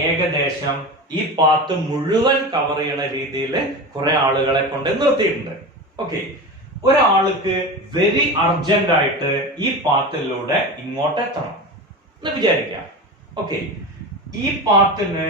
ഏകദേശം ഈ പാത്ത് മുഴുവൻ കവർ ചെയ്യണ രീതിയിൽ കുറെ ആളുകളെ കൊണ്ട് നിർത്തിയിട്ടുണ്ട്. ഓക്കെ, ഒരാൾക്ക് വെരി അർജന്റ് ആയിട്ട് ഈ പാത്തിലൂടെ ഇങ്ങോട്ട് എത്തണം എന്ന് വിചാരിക്കാം. ഓക്കെ, ഈ പാത്തിന്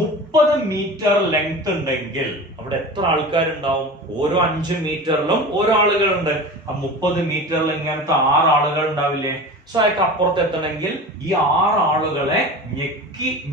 30 മീറ്റർ ലെങ്ത് ഉണ്ടെങ്കിൽ അവിടെ എത്ര ആൾക്കാരുണ്ടാവും? ഓരോ 5 മീറ്ററിലും ഓരോ ആളുകളുണ്ട്. ആ 30 മീറ്ററിൽ ഇങ്ങനത്തെ 6 ആളുകൾ ഉണ്ടാവില്ലേ? സോ അയാൾക്ക് അപ്പുറത്ത് എത്തണമെങ്കിൽ ഈ 6 ആളുകളെ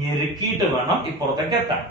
ഞെരുക്കിയിട്ട് വേണം ഇപ്പുറത്തേക്ക് എത്താൻ.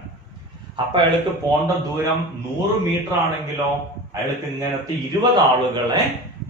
അപ്പൊ അയാൾക്ക് പോണ്ട ദൂരം 100 മീറ്റർ ആണെങ്കിലോ അയാൾക്ക് ഇങ്ങനത്തെ 20 ആളുകളെ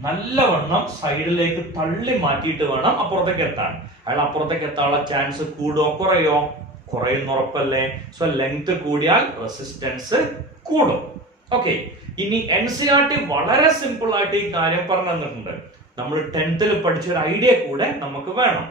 നല്ലവണ്ണം സൈഡിലേക്ക് തള്ളി മാറ്റിയിട്ട് വേണം അപ്പുറത്തേക്ക് എത്താൻ. അയാൾ അപ്പുറത്തേക്ക് എത്താനുള്ള ചാൻസ് കൂടുമോ കുറയോ? കുറയുന്ന ഉറപ്പല്ലേ? സോ ലെങ്ത് കൂടിയാൽ റെസിസ്റ്റൻസ് കൂടും. ഓക്കെ, ഇനി NCERT വളരെ സിമ്പിൾ ആയിട്ട് ഈ കാര്യം പറഞ്ഞു തന്നിട്ടുണ്ട്. നമ്മൾ 10th പഠിച്ച ഒരു ഐഡിയ കൂടെ നമുക്ക് വേണം.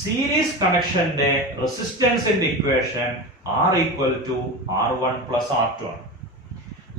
സീരീസ് കണക്ഷന്റെ റെസിസ്റ്റൻസിന്റെ equation R equal to R1 plus R2 ആണ്.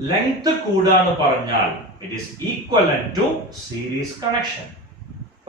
ലെങ്ത് കൂടാന്ന് പറഞ്ഞാൽ it is equivalent to series connection.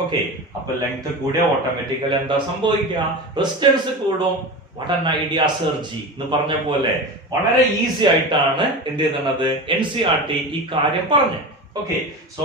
Okay, അപ്പൊ ലെങ്ത് കൂടിയ ഓട്ടോമാറ്റിക്കലി എന്താ സംഭവിക്കുക? റെസിസ്റ്റൻസ് കൂടും. വാട്ട് ആൻ ഐഡിയ സർജി എന്ന് പറഞ്ഞ പോലെ വളരെ ഈസി ആയിട്ടാണ് എന്ത് ചെയ്യുന്നത് NCERT ഈ കാര്യം പറഞ്ഞു. Okay, so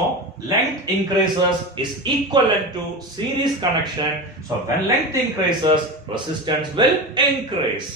length increases is equivalent to series connection. So when length increases, resistance will increase.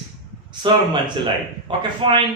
Sir, മനസ്സിലായി? Okay, fine.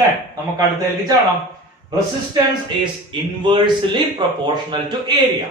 Then നമുക്ക് അടുത്തതിലേക്ക് ചാടാം. Resistance is inversely proportional to area.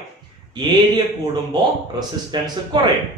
Area കൂടുമ്പോൾ റെസിസ്റ്റൻസ് കുറയും.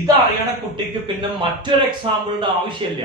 ഇതറിയണ കുട്ടിക്ക് പിന്നെ മറ്റൊരു എക്സാമ്പിളിന്റെ ആവശ്യമില്ല.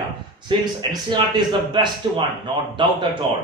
Since NCERT is the best one, no doubt at all.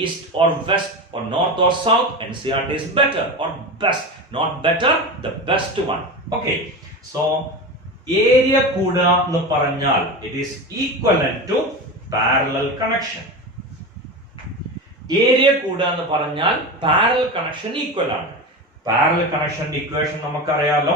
East or west or north or south, NCERT is better or best. Not better, the best one. Okay, so area kuda nu paranjal, it is equivalent to parallel connection. Area kuda nu paranjal parallel connection equal ആണ്. Parallel connection equation നമുക്കറിയാലോ,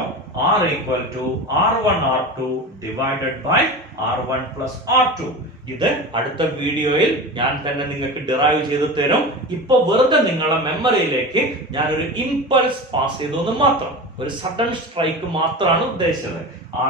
R equal to R1 R2 divided by R1 plus R2. ഇത് അടുത്ത വീഡിയോയിൽ ഞാൻ തന്നെ നിങ്ങൾക്ക് derive ചെയ്ത് തരും. ഇപ്പൊ വെറുതെ നിങ്ങളുടെ മെമ്മറിയിലേക്ക് ഞാൻ ഒരു ഇമ്പൾസ് പാസ് ചെയ്തു എന്ന് മാത്രം, ഒരു സഡൻ സ്ട്രൈക്ക് മാത്രമാണ് ഉദ്ദേശിച്ചത്.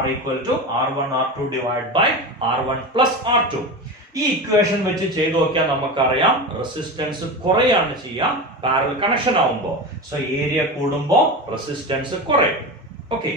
R equal to R1 R2 divided by R1 plus R2. ഈ ഇക്വേഷൻ വെച്ച് ചെയ്തു നോക്കിയാൽ നമുക്കറിയാം റെസിസ്റ്റൻസ് കുറയാണ് ചെയ്യാം പാരലൽ കണക്ഷൻ ആവുമ്പോ. സോ ഏരിയ കൂടുമ്പോ റെസിസ്റ്റൻസ് കുറയും. ഓക്കെ,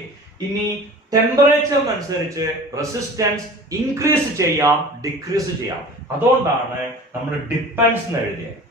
ഇനി ടെമ്പറേച്ചറിനനുസരിച്ച് റെസിസ്റ്റൻസ് ഇൻക്രീസ് ചെയ്യാം ഡിക്രീസ് ചെയ്യാം. അതുകൊണ്ടാണ് നമ്മൾ ഡിപ്പെൻസ് എന്ന് എഴുതിയത്.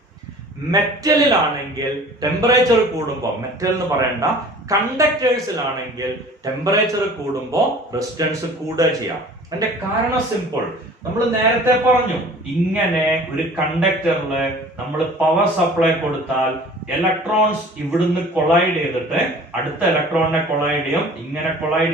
മെറ്റലിലാണെങ്കിൽ ടെമ്പറേച്ചർ കൂടുമ്പോ, മെറ്റൽ എന്ന് പറയണ്ട, കണ്ടക്ടേഴ്സിലാണെങ്കിൽ ടെമ്പറേച്ചർ കൂടുമ്പോ റെസിസ്റ്റൻസ് കൂടുക ചെയ്യാം. അതിന്റെ കാരണം സിമ്പിൾ. നമ്മൾ നേരത്തെ പറഞ്ഞു, ഇങ്ങനെ ഒരു കണ്ടക്ടറില് നമ്മൾ പവർ സപ്ലൈ കൊടുത്താൽ ഇലക്ട്രോൺസ് ഇവിടുന്ന് കൊളൈഡ് ചെയ്തിട്ട് അടുത്ത ഇലക്ട്രോണിനെ കൊളൈഡ് ചെയ്യും. ഇങ്ങനെ കൊളൈഡ്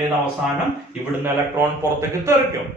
ചെയ്ത് അവസാനം ഇവിടുന്ന് ഇലക്ട്രോൺ പുറത്തേക്ക് തെറിക്കും.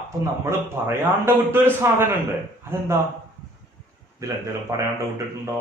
അപ്പൊ നമ്മൾ പറയാണ്ട് വിട്ടൊരു സാധനം ഉണ്ട്. അതെന്താ? ഇതിലെന്തെങ്കിലും പറയാണ്ട് വിട്ടിട്ടുണ്ടോ?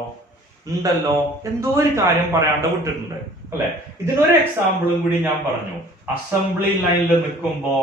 ഉണ്ടല്ലോ, എന്തോ ഒരു കാര്യം പറയാണ്ട് വിട്ടിട്ടുണ്ട് അല്ലെ. ഇതിനൊരു എക്സാമ്പിളും കൂടി ഞാൻ പറഞ്ഞു. അസംബ്ലി ലൈനിൽ നിൽക്കുമ്പോ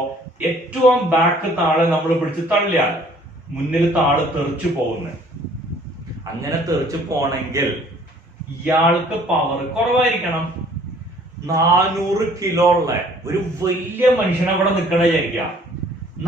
ഏറ്റവും ബാക്ക് താളെ നമ്മൾ പിടിച്ച് തള്ളിയാൽ മുന്നിലത്തെ ആള് തെറിച്ചു പോകുന്നത്. അങ്ങനെ തെറിച്ചു പോണെങ്കിൽ ഇയാൾക്ക് പവർ കുറവായിരിക്കണം. 400 കിലോ ഉള്ള ഒരു വലിയ മനുഷ്യനെ അവിടെ നിൽക്കണ വിചാരിക്കുക.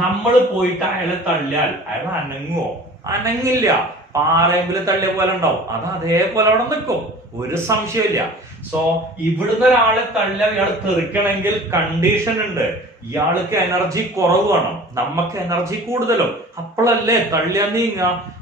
നമ്മൾ പോയിട്ട് അയാളെ തള്ളിയാൽ അയാൾ അനങ്ങുവോ? അനങ്ങില്ല. പാറയെങ്കിലും തള്ളിയ പോലെ ഉണ്ടാവും. അത് അതേപോലെ അവിടെ നിൽക്കും, ഒരു സംശയമില്ല. സോ ഇവിടുന്ന് ഒരാളെ തള്ളിയാൽ ഇയാൾ തെറിക്കണമെങ്കിൽ കണ്ടീഷൻ ഉണ്ട്. ഇയാൾക്ക് എനർജി കുറവ് വേണം, നമുക്ക് എനർജി കൂടുതലും. അപ്പോഴല്ലേ തള്ളിയാ നീങ്ങ.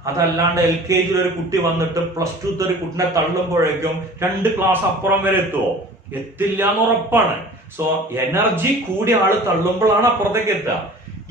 അതല്ലാണ്ട് LKG ഒരു കുട്ടി വന്നിട്ട് +2 ഒരു കുട്ടിനെ തള്ളുമ്പോഴേക്കും 2 ക്ലാസ് അപ്പുറം വരെ എത്തുവോ? എത്തില്ല എന്ന് ഉറപ്പാണ്. സോ എനർജി കൂടിയ ആള് തള്ളുമ്പോഴാണ് അപ്പുറത്തേക്ക് എത്തുക.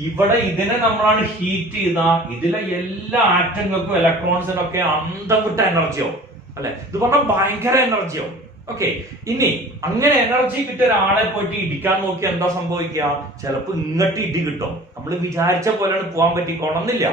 ഇവിടെ ഇതിനെ നമ്മളാണ് ഹീറ്റ് ചെയ്ത ഇതിലെ എല്ലാ ആറ്റങ്ങൾക്കും ഇലക്ട്രോൺസിനൊക്കെ അന്തം വിട്ട എനർജിയാവും അല്ലെ. ഇത് പറഞ്ഞാൽ ഭയങ്കര എനർജിയാവും. ഓക്കെ, ഇനി അങ്ങനെ എനർജി കിട്ടിയ ഒരാളെ പോയിട്ട് ഇടിക്കാൻ നോക്കി എന്താ സംഭവിക്കുക? ചിലപ്പോ ഇങ്ങോട്ട് ഇടി കിട്ടും. നമ്മൾ വിചാരിച്ച പോലെയാണ് പോകാൻ പറ്റിക്കോണമെന്നില്ല.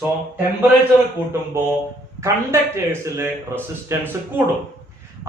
സോ ടെമ്പറേച്ചർ കൂട്ടുമ്പോ കണ്ടക്ടേഴ്സില് റെസിസ്റ്റൻസ് കൂടും.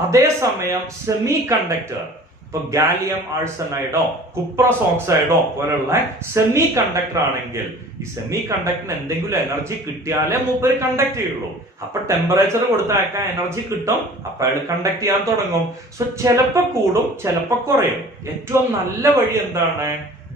അതേസമയം സെമി കണ്ടക്ടർ, ഇപ്പൊ ഗാലിയം ആഴ്സനൈഡോ കുപ്രസ് ഓക്സൈഡോ പോലുള്ള സെമി കണ്ടക്ടർ ആണെങ്കിൽ ഈ സെമി കണ്ടക്ടറിന് എന്തെങ്കിലും എനർജി കിട്ടിയാലേ മൂപ്പര് കണ്ടക്ട് ചെയ്യുള്ളൂ. അപ്പൊ ടെമ്പറേച്ചർ കൊടുത്താൽ എനർജി കിട്ടും, അപ്പൊ അയാൾ കണ്ടക്ട് ചെയ്യാൻ തുടങ്ങും. സോ ചിലപ്പോ കൂടും ചിലപ്പോ കുറയും. ഏറ്റവും നല്ല വഴി എന്താണ്?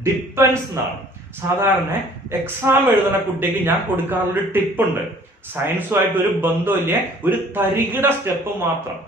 ഡിപ്പെൻസ് എന്നാണ്. സാധാരണ എക്സാം എഴുതുന്ന കുട്ടിക്ക് ഞാൻ കൊടുക്കാറുള്ളൊരു ടിപ്പ് ഉണ്ട്. സയൻസുമായിട്ട് ഒരു ബന്ധമില്ല, ഒരു തരികിട സ്റ്റെപ്പ് മാത്രം.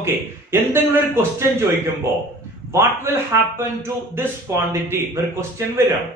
ഓക്കെ, എന്തെങ്കിലും ഒരു ക്വസ്റ്റ്യൻ ചോദിക്കുമ്പോ what will happen to this quantity ഒരു ക്വസ്റ്റ്യൻ വരികയാണ്.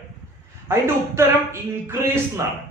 അതിന്റെ ഉത്തരം ഇൻക്രീസ് എന്നാണ്.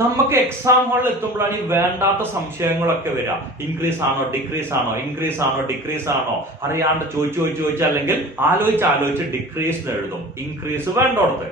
നമുക്ക് എക്സാം ഹാളിൽ എത്തുമ്പോഴാണ് ഈ വേണ്ടാത്ത സംശയങ്ങളൊക്കെ വരിക. ഇൻക്രീസ് ആണോ ഡിക്രീസ് ആണോ, ഇൻക്രീസ് ആണോ ഡിക്രീസ് ആണോ, അറിയാണ്ട് ചോദിച്ചു അല്ലെങ്കിൽ ആലോചിച്ച് ഡിക്രീസ് എഴുതും, ഇൻക്രീസ് വേണ്ടോടത്ത്.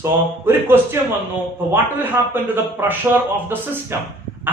സോ ഒരു ക്വസ്റ്റ്യൻ വന്നു, what will happen to the pressure of the system.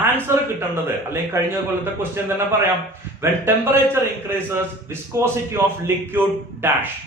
Answer കിട്ടേണ്ടത് അല്ലെങ്കിൽ കഴിഞ്ഞ കൊല്ലത്തെ ക്വസ്റ്റ്യൻ തന്നെ പറയാം, when temperature increases viscosity of liquid dash.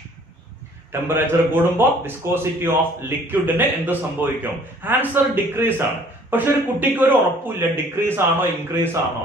Temperature കൂടുമ്പോൾ വിസ്കോസിറ്റി ഓഫ് ലിക്വിഡിന് എന്ത് സംഭവിക്കും? ആൻസർ ഡിക്രീസ് ആണ്. പക്ഷെ ഒരു കുട്ടിക്ക് ഒരു ഉറപ്പില്ല ഡിക്രീസ് ആണോ ഇൻക്രീസ് ആണോ.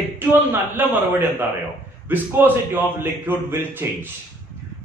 ഏറ്റവും നല്ല മറുപടി എന്താ അറിയോ? Viscosity of liquid will change.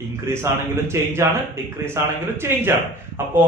Increase ആണെങ്കിലും ചേഞ്ച് ആണ്, ഡിക്രീസ് ആണെങ്കിലും ചേഞ്ച് ആണ്. അപ്പോ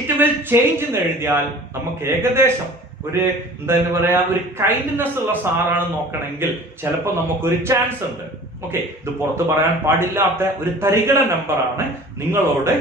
ഇറ്റ് വിൽ ചേഞ്ച് എന്ന് എഴുതിയാൽ നമുക്ക് ഏകദേശം ഒരു എന്താ പറയാ, ഒരു കൈൻഡ്നെസ് ഉള്ള സാറാണ് നോക്കണമെങ്കിൽ ചിലപ്പോൾ നമുക്കൊരു ചാൻസ് ഉണ്ട്. ഓക്കെ, ഇത് പുറത്ത് പറയാൻ പാടില്ലാത്ത ഒരു തരികിട നമ്പർ ആണ്, നിങ്ങളോട്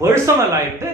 പേഴ്സണൽ ആയിട്ട്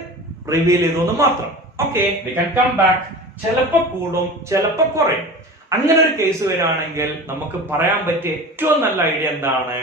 റിവീൽ ചെയ്തു മാത്രം. Okay, we can come back. ചിലപ്പോ കൂടും, ചിലപ്പോ കുറയും. അങ്ങനെ ഒരു കേസ് വരികയാണെങ്കിൽ നമുക്ക് പറയാൻ പറ്റിയ ഏറ്റവും നല്ല ഐഡിയ എന്താണ്?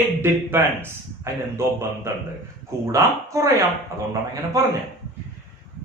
It depends. അതിനെന്തോ ബന്ധമുണ്ട്, കൂടാം കുറയാം. അതുകൊണ്ടാണ് അങ്ങനെ പറഞ്ഞത്.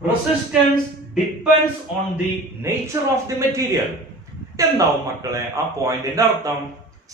Resistance depends on the nature of the material. എന്താവും മക്കളെ ആ പോയിന്റിന്റെ അർത്ഥം?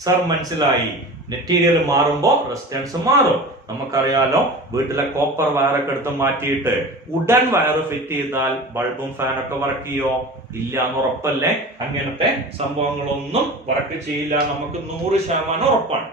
സർ മനസ്സിലായി, മെറ്റീരിയൽ മാറുമ്പോ റെസിസ്റ്റൻസ് മാറും. നമുക്കറിയാലോ, വീട്ടിലെ കോപ്പർ വയറൊക്കെ എടുത്ത് മാറ്റിയിട്ട് ഉടൻ വയർ ഫിറ്റ് ചെയ്താൽ ബൾബും ഫാനൊക്കെ വർക്ക് ചെയ്യോ? ഇല്ല എന്ന് ഉറപ്പല്ലേ? അങ്ങനത്തെ സംഭവങ്ങളൊന്നും വർക്ക് ചെയ്യില്ല, നമുക്ക് 100% ഉറപ്പാണ്.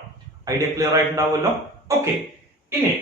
ഐഡിയ ക്ലിയർ ആയിട്ടുണ്ടാവുമല്ലോ? ഓക്കെ, ഇനി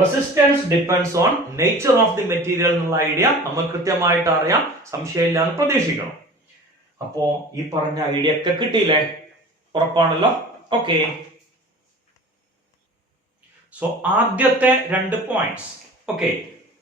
resistance depends on nature of the material എന്നുള്ള ഐഡിയ നമ്മൾ കൃത്യമായിട്ട് അറിയാം, സംശയമില്ല എന്ന് പ്രതീക്ഷിക്കണം. അപ്പോ ഈ പറഞ്ഞ ഐഡിയ ഒക്കെ കിട്ടിയില്ലേ? ഉറപ്പാണല്ലോ? ഓക്കെ, സോ ആദ്യത്തെ 2 points. Okay,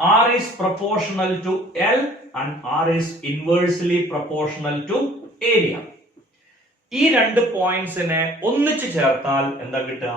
R is proportional to L and R is inversely proportional to area. ഈ 2 പോയിന്റ്സിനെ ഒന്നിച്ച് ചേർത്താൽ എന്താ കിട്ടുക?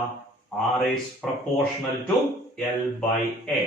R is proportional to L by A.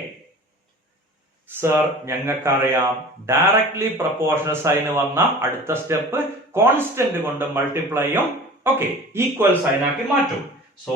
Sir ഞങ്ങൾക്കറിയാം, ഡയറക്ട്ലി പ്രൊപ്പോർഷണൽ സൈൻ വന്ന അടുത്ത സ്റ്റെപ്പ് കോൺസ്റ്റന്റ് കൊണ്ട് മൾട്ടിപ്ലൈ ചെയ്യും. ഓക്കെ, ഈക്വൽ സൈൻ ആക്കി മാറ്റും. So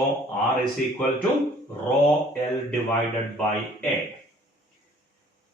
R is equal to rho L divided by A.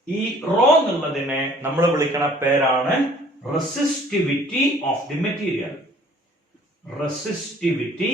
ഈ റോ എന്നുള്ളതിനെ നമ്മൾ വിളിക്കുന്ന പേരാണ് resistivity of the material. Resistivity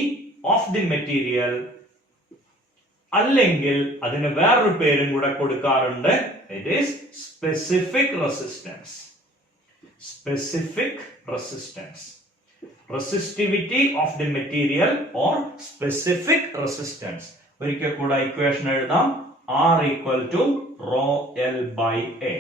of the material, അല്ലെങ്കിൽ അതിന് വേറൊരു പേരും കൂടെ കൊടുക്കാറുണ്ട്. It is specific resistance. Specific resistance, resistivity of the material or specific resistance. ഒരിക്കൽ കൂടെ ഇക്വേഷൻ എഴുതാം, R equal to rho L by A.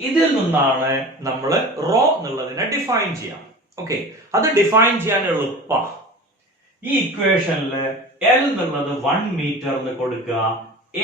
ഇതിൽ നിന്നാണ് നമ്മൾ റോ എന്നുള്ളതിനെ ഡിഫൈൻ ചെയ്യാം. ഓക്കെ, അത് ഡിഫൈൻ ചെയ്യാൻ എളുപ്പ. ഈ ഇക്വേഷനില് L എന്നുള്ളത് 1 മീറ്റർ എന്ന് കൊടുക്കുക,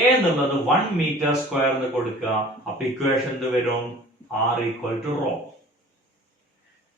A എന്നുള്ളത് 1 മീറ്റർ സ്ക്വയർ എന്ന് കൊടുക്കുക. അപ്പൊ ഇക്വേഷൻ എന്ത് വരും? R equal to rho.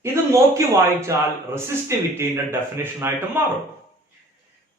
ഇത് നോക്കി വായിച്ചാൽ റെസിസ്റ്റിവിറ്റിന്റെ ഡെഫിനിഷൻ ആയിട്ട് മാറും.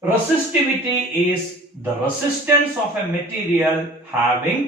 Resistivity is the resistance of a material having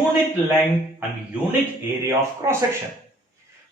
unit length and unit area of cross section.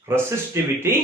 Resistivity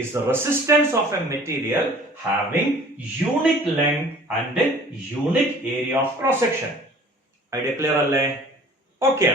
is the resistance of a material having unit length and unit area of cross section. Idea clear alle? Okay.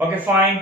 Okay, fine.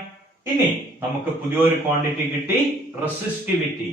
ഇനി നമുക്ക് പുതിയൊരു quantity കിട്ടി, resistivity.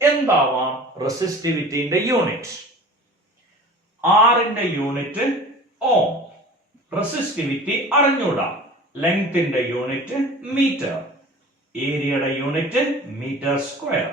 എന്താവാം റെസിസ്റ്റിവിറ്റിന്റെ unit? ആറിന്റെ unit ohm. Resistivity അറിഞ്ഞൂടാ. ലെങ്ത്തിന്റെ unit metre, ഏരിയയുടെ unit metre square.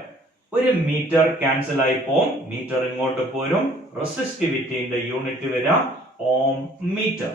ഒരു metre cancel ആയി പോവും, മീറ്റർ ഇങ്ങോട്ട് പോരും. റെസിസ്റ്റിവിറ്റിന്റെ യൂണിറ്റ് വരാം ഓം മീറ്റർ.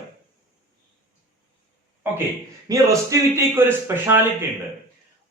ഓക്കെ, ഇനി റെസിസ്റ്റിവിറ്റിക്ക് ഒരു സ്പെഷ്യാലിറ്റി ഉണ്ട്.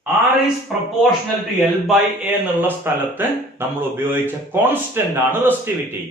R is proportional to L by A എന്നുള്ള സ്ഥലത്ത് നമ്മൾ ഉപയോഗിച്ച കോൺസ്റ്റന്റ് ആണ് resistivity.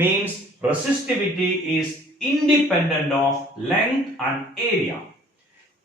Means resistivity is independent of length and area.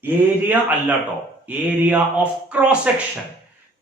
Area അല്ലാട്ടോ, area of cross section.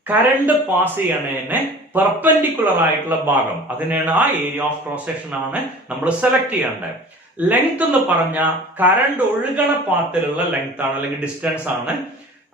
Current pass ചെയ്യണേനെ പെർപെൻഡിക്കുലർ ആയിട്ടുള്ള ഭാഗം, അതിനാണ് ആ ഏരിയ ഓഫ് ക്രോസ് സെക്ഷൻ ആണ് നമ്മൾ സെലക്ട് ചെയ്യേണ്ടത്. ലെങ്ത് എന്ന് പറഞ്ഞ കറണ്ട് ഒഴുകണ പാത്തിലുള്ള ലെങ്ത് ആണ്, അല്ലെങ്കിൽ ഡിസ്റ്റൻസ് ആണ്,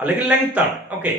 അല്ലെങ്കിൽ ലെങ്ത് ആണ്. Okay.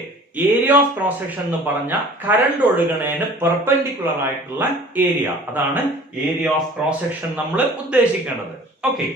Area of cross section എന്ന് പറഞ്ഞ കറണ്ട് ഒഴുകണേന് പെർപെൻഡിക്കുലർ ആയിട്ടുള്ള ഏരിയ, അതാണ് ഏരിയ ഓഫ് ക്രോസ് സെക്ഷൻ നമ്മൾ ഉദ്ദേശിക്കേണ്ടത്. ഓക്കെ.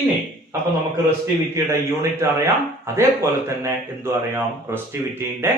ഇനി അപ്പൊ നമുക്ക് റെസിസ്റ്റിവിറ്റിയുടെ യൂണിറ്റ് അറിയാം, അതേപോലെ തന്നെ എന്തു അറിയാം, റെസിസ്റ്റിവിറ്റിന്റെ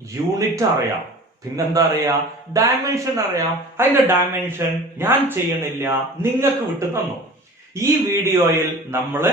യൂണിറ്റ് അറിയാം, പിന്നെന്താ അറിയാം, ഡയമെൻഷൻ അറിയാം. അതിന്റെ ഡയമെൻഷൻ ഞാൻ ചെയ്യണില്ല, നിങ്ങൾക്ക് വിട്ടു തന്നു. ഈ വീഡിയോയിൽ നമ്മൾ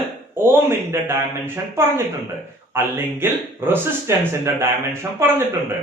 ഓമിന്റെ ഡയമെൻഷൻ പറഞ്ഞിട്ടുണ്ട്, അല്ലെങ്കിൽ റെസിസ്റ്റൻസിന്റെ ഡയമെൻഷൻ പറഞ്ഞിട്ടുണ്ട്.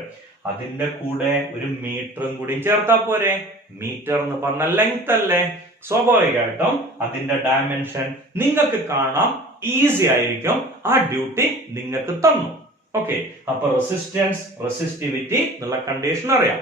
അതിന്റെ കൂടെ ഒരു മീറ്ററും കൂടി ചേർത്താ പോരെ. മീറ്റർ എന്ന് പറഞ്ഞ ലെങ്ത് അല്ലേ, സ്വാഭാവികമായിട്ടും അതിന്റെ ഡയമെൻഷൻ നിങ്ങൾക്ക് കാണാം, ഈസി ആയിരിക്കും. ആ ഡ്യൂട്ടി നിങ്ങൾക്ക് തന്നു. ഓക്കെ. അപ്പൊ റെസിസ്റ്റൻസ്, റെസിസ്റ്റിവിറ്റി എന്നുള്ള കണ്ടീഷൻ അറിയാം.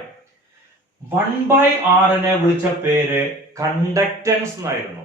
1/r വിളിച്ച പേര് കണ്ടക്ടൻസ് എന്നായിരുന്നു.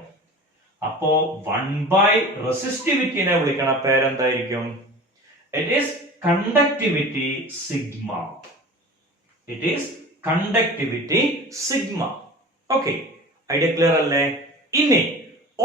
അപ്പോ 1/ റെസിസ്റ്റിവിറ്റിനെ വിളിക്കണ പേരെന്തായിരിക്കും? It is conductivity sigma. It is conductivity sigma. Okay. Idea clear അല്ലേ? ഇനി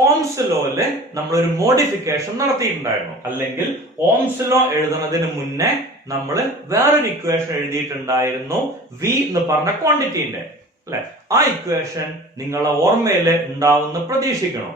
ഓംസ് ലോയില് നമ്മളൊരു മോഡിഫിക്കേഷൻ നടത്തിയിട്ടുണ്ടായിരുന്നു, അല്ലെങ്കിൽ ഓംസ് ലോ എഴുതുന്നതിന് മുന്നേ നമ്മൾ വേറൊരു ഇക്വേഷൻ എഴുതിയിട്ടുണ്ടായിരുന്നു, വി എന്ന് പറഞ്ഞ ക്വാണ്ടിറ്റിന്റെ, അല്ലെ? ആ ഇക്വേഷൻ നിങ്ങളെ ഓർമ്മയിൽ ഉണ്ടാവുന്ന പ്രതീക്ഷിക്കണം.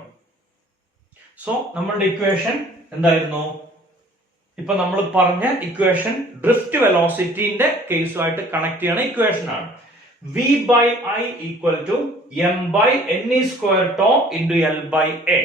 സോ നമ്മളുടെ ഇക്വേഷൻ എന്തായിരുന്നു? ഇപ്പൊ നമ്മൾ പറഞ്ഞ ഇക്വേഷൻ ഡ്രിഫ്റ്റ് വെലോസിറ്റിന്റെ കേസുമായിട്ട് കണക്ട് ചെയ്യണ ഇക്വേഷൻ ആണ്. V by I equal to m by n square tau into L by A.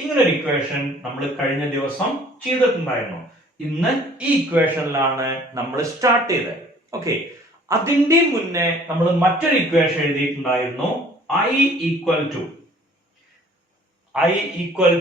ഇങ്ങനെ ഒരു ഇക്വേഷൻ നമ്മൾ കഴിഞ്ഞ ദിവസം ചെയ്തിട്ടുണ്ടായിരുന്നു. ഇന്ന് ഈ ഇക്വേഷനിലാണ് നമ്മൾ സ്റ്റാർട്ട് ചെയ്തത്. ഓക്കെ. അതിന്റെ മുന്നേ നമ്മൾ മറ്റൊരു ഇക്വേഷൻ എഴുതിയിട്ടുണ്ടായിരുന്നു, I equal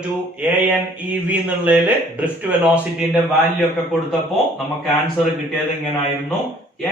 to ANEV എന്നുള്ളതില് ഡ്രിഫ്റ്റ് വെലോസിറ്റിന്റെ വാല്യൂ ഒക്കെ കൊടുത്തപ്പോ നമുക്ക് ആൻസർ കിട്ടിയത് എങ്ങനെയായിരുന്നു?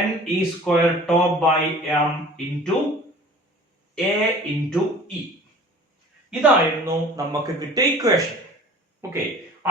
NE square tau by m into A into E. ഇതായിരുന്നു നമുക്ക് കിട്ടിയ equation. Okay.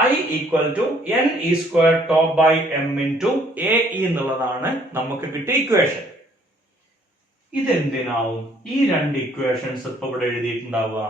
I equal to NE square tau by m into AE എന്നുള്ളതാണ് നമുക്ക് കിട്ടിയ ഇക്വേഷൻ. ഇതെന്തിനാവും ഈ രണ്ട് ഇക്വേഷൻസ് ഇപ്പൊ ഇവിടെ എഴുതിയിട്ടുണ്ടാവുക?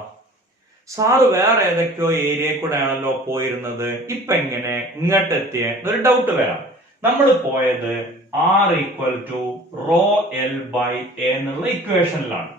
സാറ് വേറെ ഏതൊക്കെയോ ഏരിയ കൂടെ ആണല്ലോ പോയിരുന്നത്, ഇപ്പൊ എങ്ങനെ ഇങ്ങോട്ട് എത്തിയ ഒരു ഡൗട്ട് വരാം. നമ്മൾ പോയത് R equal to rho L by A എന്നുള്ള ഇക്വേഷനിലാണ്.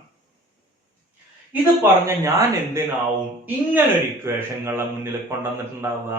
ഇത് പറഞ്ഞ ഞാൻ എന്തിനാവും ഇങ്ങനെ ഒരു ഇക്വേഷനുകളെ മുന്നിൽ കൊണ്ടുവന്നിട്ടുണ്ടാവുക?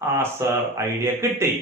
ആ സർ, ഐഡിയ കിട്ടി.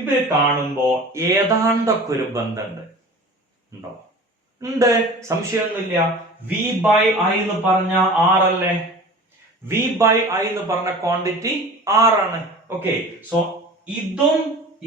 ഇവര് കാണുമ്പോ ഏതാണ്ടൊക്കെ ഒരു ബന്ധമുണ്ട്. ഉണ്ടോ? ഉണ്ട്, സംശയമൊന്നുമില്ല. V by I എന്ന് പറഞ്ഞ R അല്ലേ? V by I എന്ന് പറഞ്ഞ ക്വാണ്ടിറ്റി R ആണ്. ഓക്കെ. സോ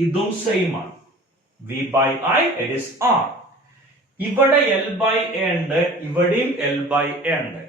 ഇതും സെയിം ആണ്. V by I it is R. ഇവിടെ L by A ഉണ്ട്, ഇവിടെയും L by A ഉണ്ട്.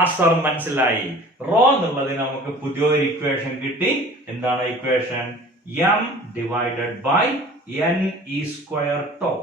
ആ സർ മനസ്സിലായി. റോ എന്നുള്ളതിന് നമുക്ക് പുതിയൊരു ഇക്വേഷൻ കിട്ടി. എന്താണ് equation? m divided by NE square tau.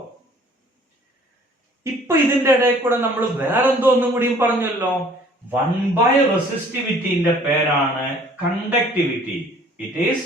ഇപ്പൊ ഇതിന്റെ ഇടയിൽ കൂടെ നമ്മൾ വേറെന്തോ ഒന്നും കൂടിയും പറഞ്ഞല്ലോ. 1/, റെസിസ്റ്റിവിറ്റിന്റെ പേരാണ് conductivity. It is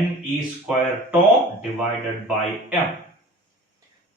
NE square tau divided by m.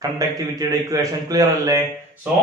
കണ്ടക്ടിവിറ്റിയുടെ ഇക്വേഷൻ ക്ലിയർ അല്ലേ? So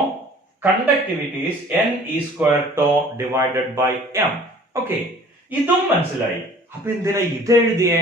conductivity is NE square tau divided by m. Okay. ഇതും മനസ്സിലായി. അപ്പൊ എന്തിനാ ഇത് എഴുതിയേ?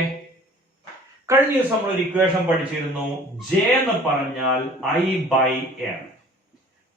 കഴിഞ്ഞ ദിവസം നമ്മൾ ഒരു ഇക്വേഷൻ പഠിച്ചിരുന്നു, J എന്ന് പറഞ്ഞാൽ I by M.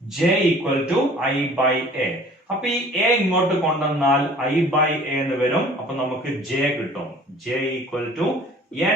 J equal to I by A. അപ്പൊ ഈ A ഇങ്ങോട്ട് കൊണ്ടുവന്നാൽ I by A എന്ന് വരും. അപ്പൊ നമുക്ക് J കിട്ടും. J equal to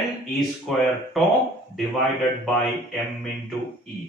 NE square tau divided by M into E.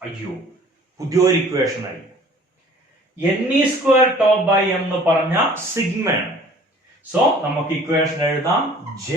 അയ്യോ, പുതിയൊരു ഇക്വേഷൻ ആയി. NE square tau by M എന്ന് പറഞ്ഞ സിഗ്മയാണ്. സോ നമുക്ക് ഇക്വേഷൻ എഴുതാം, J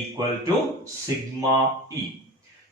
equal to sigma E.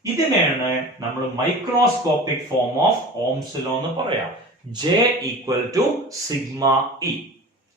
ഇതിനെയാണ് നമ്മൾ microscopic form of Ohm's law എന്ന് പറയാം. J equal to sigma E.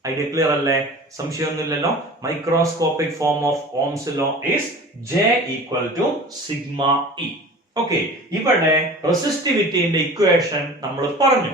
Idea clear അല്ലേ? സംശയമൊന്നുമില്ലല്ലോ. Microscopic form of Ohm's law is J equal to sigma E. Okay. ഇവിടെ റെസിസ്റ്റിവിറ്റിന്റെ ഇക്വേഷൻ നമ്മൾ പറഞ്ഞു,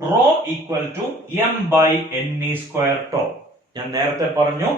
rho equal to m by NE square tau. ഞാൻ നേരത്തെ പറഞ്ഞു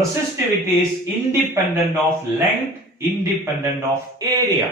resistivity is independent of length, independent of area.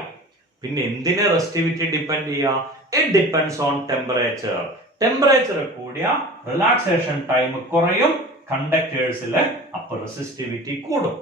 പിന്നെ എന്തിനെ റെസിസ്റ്റിവിറ്റി ഡിപെൻഡ് ചെയ്യാം? It depends on temperature. Temperature കൂടിയ റിലാക്സേഷൻ ടൈം കുറയും, കണ്ടക്ടേഴ്സിൽ അപ്പോൾ റെസിസ്റ്റിവിറ്റി കൂടും.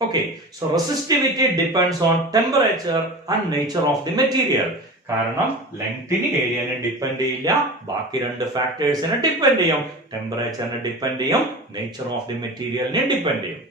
Okay, so resistivity depends on temperature and nature of the material. കാരണം ലെങ്തിന് ഏരിയനെ ഡിപ്പെൻഡ് ചെയ്യില്ല, ബാക്കി രണ്ട് ഫാക്ടേഴ്സിനെ ഡിപ്പെൻഡ് ചെയ്യും, ടെമ്പറേച്ചറിനെ ഡിപ്പെൻഡ് ചെയ്യും, നേച്ചർ ഓഫ് ദി മെറ്റീരിയലിനെ ഡിപ്പെൻഡ് ചെയ്യും.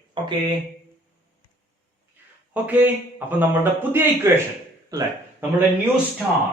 ഓക്കെ അപ്പൊ നമ്മളുടെ പുതിയ ഇക്വേഷൻ അല്ലെ, നമ്മുടെ new star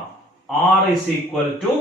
R is equal to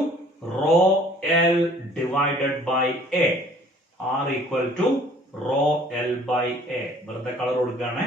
rho L divided by A. R equal to rho L by A. വെറുതെ കളർ കൊടുക്കുകയാണ്.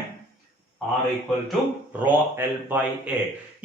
R equal to rho L by A.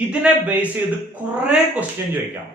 ഇതിനെ ബേസ് ചെയ്ത് കുറെ ക്വസ്റ്റ്യൻ ചോദിക്കാം,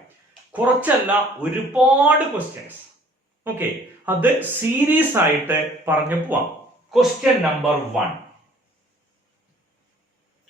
കുറച്ചല്ല ഒരുപാട് ക്വസ്റ്റ്യൻസ്. ഓക്കെ, അത് സീരീസ് ആയിട്ട് പറഞ്ഞു പോവാം. Question number 1.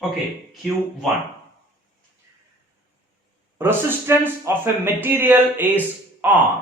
Okay, Q1. Resistance of a material is R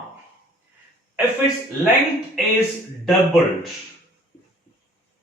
if its length is doubled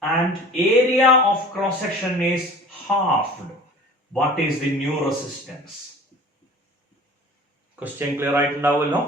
and area of cross section is halved. What is the new resistance? Question clear ആയിട്ടുണ്ടാവുമല്ലോ.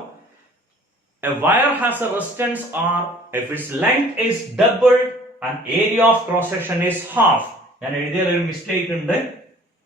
A wire has a resistance R if its length is doubled and area of cross section is half. ഞാൻ എഴുതിയ ഒരു mistake ഉണ്ട്,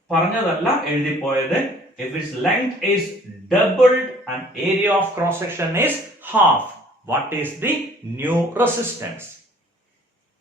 പറഞ്ഞതല്ല എഴുതി പോയത്. If its length is doubled and area of cross section is half, what is the new resistance?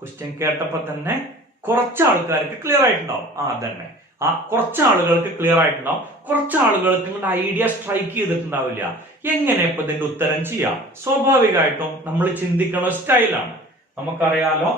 Question കേട്ടപ്പോ തന്നെ കുറച്ച് ആൾക്കാർക്ക് ക്ലിയർ ആയിട്ടുണ്ടാവും. അതന്നെ, കുറച്ച് ആളുകൾക്ക് ക്ലിയർ ആയിട്ടുണ്ടാവും, കുറച്ച് ആളുകൾക്ക് ഇങ്ങോട്ട് ഐഡിയ സ്ട്രൈക്ക് ചെയ്തിട്ടുണ്ടാവില്ല. എങ്ങനെ ഇപ്പൊ ഇതിന്റെ ഉത്തരം ചെയ്യാം? സ്വാഭാവികമായിട്ടും നമ്മൾ ചിന്തിക്കുന്ന സ്റ്റൈലാണ്. നമുക്കറിയാലോ,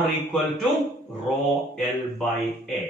R equal to rho L by A.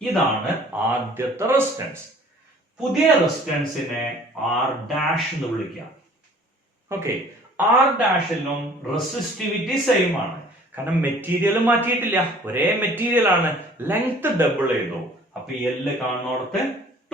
ഇതാണ് ആദ്യത്തെ റെസിസ്റ്റൻസ്. പുതിയ റെസിസ്റ്റൻസിനെ R ഡാഷ് എന്ന് വിളിക്കാം. ഓക്കെ, R ഡാഷിലും റെസിസ്റ്റിവിറ്റി സെയിം ആണ്, കാരണം മെറ്റീരിയൽ മാറ്റിയിട്ടില്ല, ഒരേ മെറ്റീരിയൽ ആണ്. ലെങ്ത് ഡബിൾ ചെയ്തു, അപ്പൊ L കാണുന്നോടത്ത്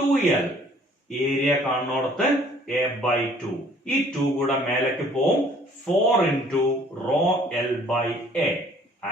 2L, ഏരിയ കാണുന്നോടത്ത് A by 2. ഈ 2 കൂടെ മേലേക്ക് പോവും, 4 into rho L by A.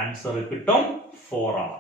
Answer കിട്ടും 4R.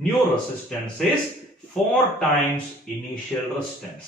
New resistance is 4 times initial resistance.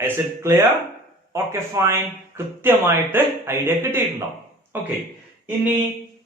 Is it clear? Okay, fine. കൃത്യമായിട്ട് ഐഡിയ കിട്ടിയിട്ടുണ്ടാവും. ഓക്കെ, ഇനി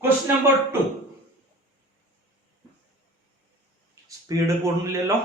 ക്വസ്റ്റ്യൻ നമ്പർ 2. സ്പീഡ് കൂടുന്നില്ലല്ലോ,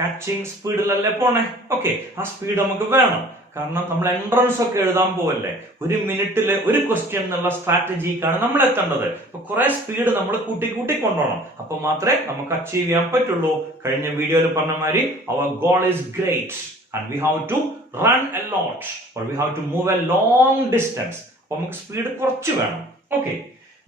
കാച്ചിങ് സ്പീഡിലല്ലേ പോണേ. ഓക്കെ, ആ സ്പീഡ് നമുക്ക് വേണം, കാരണം നമ്മൾ എൻട്രൻസ് ഒക്കെ എഴുതാൻ പോവല്ലേ. ഒരു മിനിറ്റില് ഒരു ക്വസ്റ്റ്യൻ എന്നുള്ള സ്ട്രാറ്റജിക്കാണ് നമ്മൾ എത്തേണ്ടത്. അപ്പൊ കുറെ സ്പീഡ് നമ്മൾ കൂട്ടി കൊണ്ടുപോകണം, അപ്പൊ മാത്രമേ നമുക്ക് അച്ചീവ് ചെയ്യാൻ പറ്റുള്ളൂ. കഴിഞ്ഞ വീഡിയോയിൽ പറഞ്ഞ മാതിരി our goal is great and we have to run a lot or we have to move a long distance. അപ്പൊ നമുക്ക് സ്പീഡ് കുറച്ച് വേണം. Okay,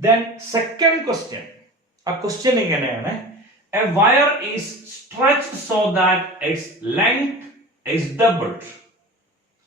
then second question. ആ ക്വസ്റ്റ്യൻ ഇങ്ങനെയാണ്: a wire is stretched so that its length is doubled.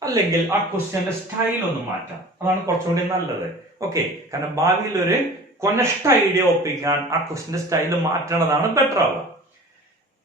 അല്ലെങ്കിൽ ആ ക്വസ്റ്റ്യന്റെ style ഒന്ന് മാറ്റാം, അതാണ് കുറച്ചുകൂടി നല്ലത്. ഓക്കെ, കാരണം ഭാവിയിൽ ഒരു കൊനഷ്ട ഐഡിയ ഒപ്പിക്കാൻ ആ ക്വസ്റ്റ്യന്റെ സ്റ്റൈൽ മാറ്റണതാണ് ബെറ്റർ ആവുക.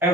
A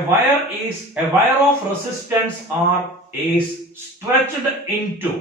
wire of resistance R is stretched into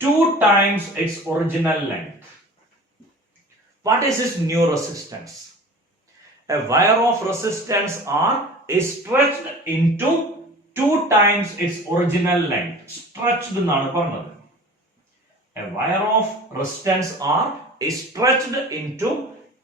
2 times its original length. What is its new resistance? A wire of resistance R is stretched into 2 times its original length. Stretched എന്നാണ് പറഞ്ഞത്. A wire of resistance R is stretched into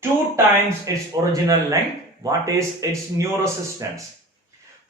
2 times its original length. What is its new resistance?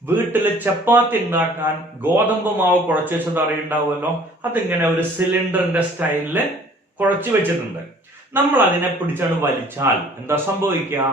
വീട്ടില് ചപ്പാത്തി ഉണ്ടാക്കാൻ ഗോതമ്പ് മാവ് കുഴച്ച് വെച്ചത് അറിയുണ്ടാവുമല്ലോ. അതിങ്ങനെ ഒരു സിലിണ്ടറിന്റെ സ്റ്റൈലില് കുഴച്ചു വെച്ചിട്ടുണ്ട്. നമ്മൾ അതിനെ പിടിച്ചാണ് വലിച്ചാൽ എന്താ സംഭവിക്കുക?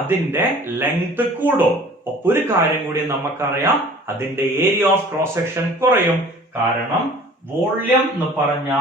അതിന്റെ ലെങ്ത് കൂടും. ഒപ്പം ഒരു കാര്യം കൂടി നമുക്കറിയാം, അതിന്റെ ഏരിയ ഓഫ് ക്രോസ് സെക്ഷൻ കുറയും. കാരണം വോള്യം എന്ന് പറഞ്ഞ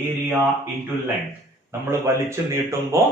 ഏരിയ ഇൻറ്റു ലെങ്ത്. നമ്മൾ വലിച്ചു നീട്ടുമ്പോ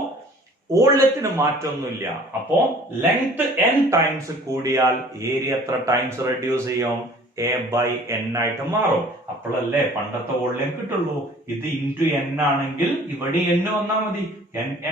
വോള്യത്തിന് മാറ്റമൊന്നുമില്ല. അപ്പോ ലെങ്ത് n ടൈംസ് കൂടിയാൽ ഏരിയ എത്ര ടൈംസ് റെഡ്യൂസ് ചെയ്യും? A by n ആയിട്ട് മാറും. അപ്പോഴല്ലേ പണ്ടത്തെ വോള്യം കിട്ടുള്ളൂ. ഇത് ഇൻറ്റു n ആണെങ്കിൽ ഇവിടെ n വന്നാൽ മതി,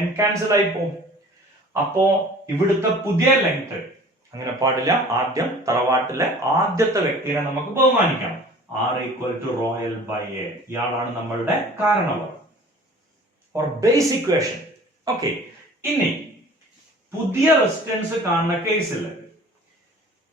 n ക്യാൻസൽ ആയി പോകും. അപ്പോ ഇവിടുത്തെ പുതിയ ലെങ്ത് അങ്ങനെ പാടില്ല. ആദ്യം തറവാട്ടിലെ ആദ്യത്തെ വ്യക്തിയെ നമുക്ക് ബഹുമാനിക്കണം. R equal to rho L by A. ഇയാളാണ് നമ്മളുടെ കാരണവർ or base equation. ഓക്കെ, ഇനി പുതിയ റെസിസ്റ്റൻസ് കാണുന്ന കേസിൽ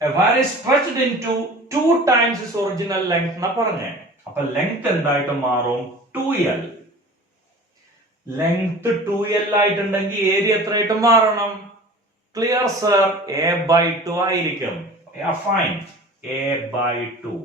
a wire is stretched into 2 times its original length എന്നാ പറഞ്ഞേ. അപ്പൊ ലെങ്ത് എന്തായിട്ട് മാറും? 2l. ലെങ്ത് 2l ആയിട്ടുണ്ടെങ്കിൽ ഏരിയ എത്രയായിട്ട് മാറണം? Clear sir? a/2 ആയിരിക്കും. Fine, a/2.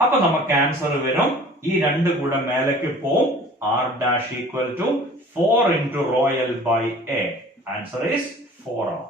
അപ്പൊ നമുക്ക് ആൻസർ വരും, ഈ രണ്ട് കൂടെ മേലേക്ക് പോവും, r dash equal to 4 into rho l by a. Answer is 4r.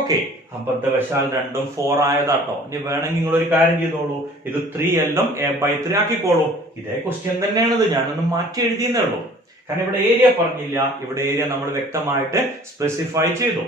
Okay, അബദ്ധവശാൽ രണ്ടും 4 ആയതാട്ടോ. ഇനി വേണമെങ്കിൽ നിങ്ങൾ ഒരു കാര്യം ചെയ്തോളൂ, ഇത് 3l ഉം a/3 ആക്കിക്കോളൂ. ഇതേ ക്വസ്റ്റ്യൻ തന്നെയാണിത്, ഞാനൊന്ന് മാറ്റി എഴുതിയെന്നേ ഉള്ളൂ. കാരണം ഇവിടെ ഏരിയ പറഞ്ഞില്ല, ഇവിടെ ഏരിയ നമ്മൾ വ്യക്തമായിട്ട് സ്പെസിഫൈ ചെയ്തു.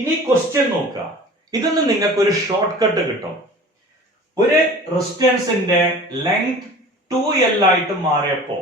ഇനി ക്വസ്റ്റ്യൻ നോക്കുക, ഇതൊന്നും നിങ്ങൾക്ക് ഒരു ഷോർട്ട് കട്ട് കിട്ടും. ഒരു റെസിസ്റ്റൻസിന്റെ ലെങ്ത് 2l ആയിട്ട് മാറിയപ്പോ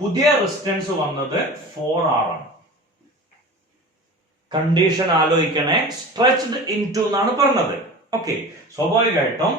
പുതിയ റെസിസ്റ്റൻസ് വന്നത് 4r ആണ്. കണ്ടീഷൻ ആലോചിക്കണേ, സ്ട്രെച്ച്ഡ് ഇൻടു എന്നാണ് പറഞ്ഞത്. ഓക്കെ, സ്വാഭാവികമായിട്ടും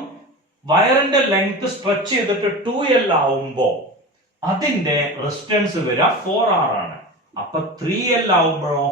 വയറിന്റെ ലെങ്ത് സ്ട്രെച്ച് ചെയ്തിട്ട് 2l ആവുമ്പോ അതിന്റെ റെസിസ്റ്റൻസ് വരിക 4r ആണ്. അപ്പൊ 3l ആവുമ്പോഴോ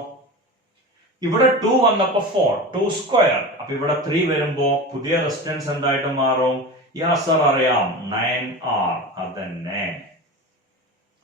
ഇവിടെ 2 വന്നപ്പോ 4, 2 സ്ക്വയർ. അപ്പൊ ഇവിടെ 3 വരുമ്പോ പുതിയ റെസിസ്റ്റൻസ് എന്തായിട്ട് മാറും? യാസർ അറിയാം, 9r. അതന്നെ.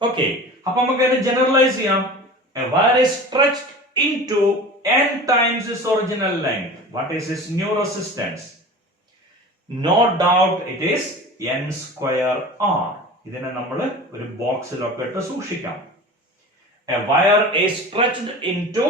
ഓക്കെ, അപ്പൊ നമുക്ക് അതിനെ ജനറലൈസ് ചെയ്യാം. A wire is stretched into n times its original length. What is its new resistance? No doubt it is n square r. ഇതിനെ നമ്മൾ ഒരു ബോക്സിലൊക്കെ ഇട്ട് സൂക്ഷിക്കാം. A wire is stretched into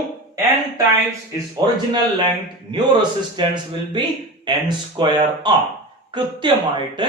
n times its original length. New resistance will be n square r. കൃത്യമായിട്ട്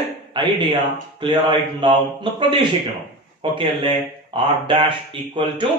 idea clear ആയിട്ടുണ്ടാവും എന്ന് പ്രതീക്ഷിക്കണം. Okay അല്ലേ? r dash equal to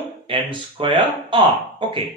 n square r. Okay.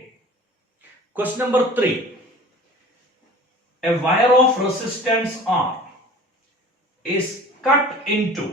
Question number 3. A wire of resistance r is cut into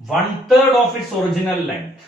1/3 of its original length.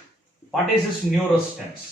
What is its new resistance?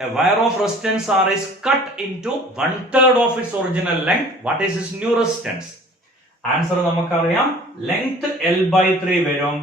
A wire of resistance r is cut into 1/3 of its original length. What is its new resistance? Answer നമുക്കറിയാം, length l/3 വരും,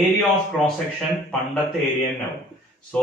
area of cross section പണ്ടത്തെ area തന്നെയാവും. So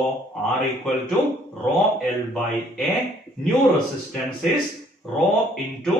r equal to rho l by a. New resistance is rho into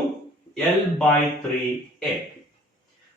l by 3a.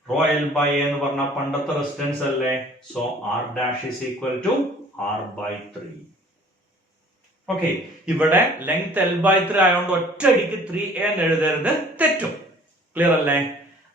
Rho l by a എന്ന് പറഞ്ഞ പണ്ടത്തെ resistance അല്ലേ? So r dash is equal to r by 3. Okay, ഇവിടെ length l/3 ആയതുകൊണ്ട് ഒറ്റയടിക്ക് 3a എന്ന് എഴുതരുത്, തെറ്റും. ക്ലിയർ അല്ലേ?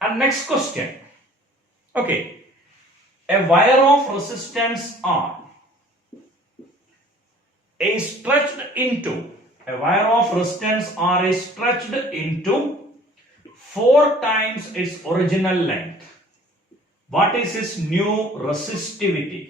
And next question. Okay, a wire of resistance r is stretched into, a wire of resistance r is stretched into 4 times its original length. What is its new resistivity?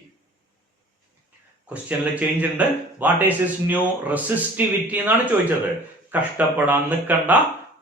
ക്വസ്റ്റ്യനിൽ change ഉണ്ട്. What is is new resistivity എന്നാണ് ചോദിച്ചത്. കഷ്ടപ്പെടാൻ നിൽക്കണ്ട.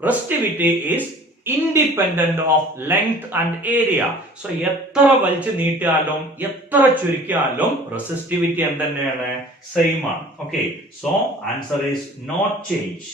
Resistivity is independent of length and area. So എത്ര വലിച്ചു നീട്ടിയാലും എത്ര ചുരുക്കിയാലും റെസിസ്റ്റിവിറ്റി എന്തെന്നെയാണ്? സെയിം ആണ്. Okay, so answer is not change.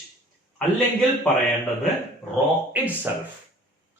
അല്ലെങ്കിൽ പറയേണ്ടത് റോ ഇറ്റ്സെൽഫ്.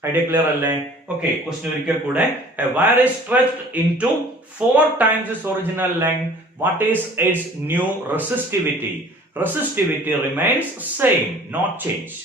ഐഡിയ ക്ലിയർ അല്ലേ? ഓക്കെ, ക്വസ്റ്റ്യൻ ഒരിക്കൽ കൂടെ. A wire is stretched into 4 times its original length. What is its new resistivity? Resistivity remains same, not change.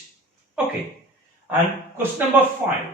Okay, and question number 5.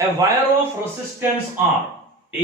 A wire of resistance R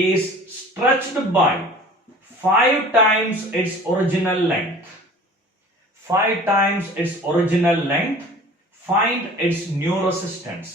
is stretched by 5 times its original length. 5 times its original length. Find its new resistance.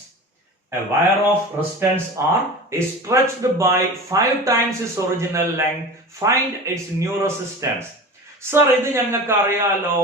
A wire of resistance R is stretched by 5 times its original length. Find its new resistance. Sir, ഇത് ഞങ്ങൾക്ക് അറിയാലോ,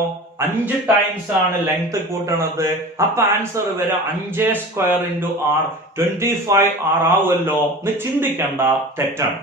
5 times ആണ് length കൂട്ടണത്. അപ്പൊ answer വരെ 5 square into r 25 r ആവുമല്ലോ എന്ന് ചിന്തിക്കണ്ട, തെറ്റാണ്.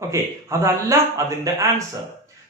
ഓക്കെ, അതല്ല അതിന്റെ ആൻസർ.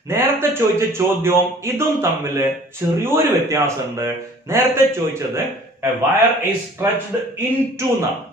നേരത്തെ ചോദിച്ച ചോദ്യവും ഇതും തമ്മിൽ ചെറിയൊരു വ്യത്യാസമുണ്ട്. നേരത്തെ ചോദിച്ചത് a wire is stretched into എന്നാണ്.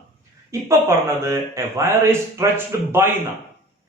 ഇപ്പൊ പറഞ്ഞത് a wire is stretched by എന്നാണ്.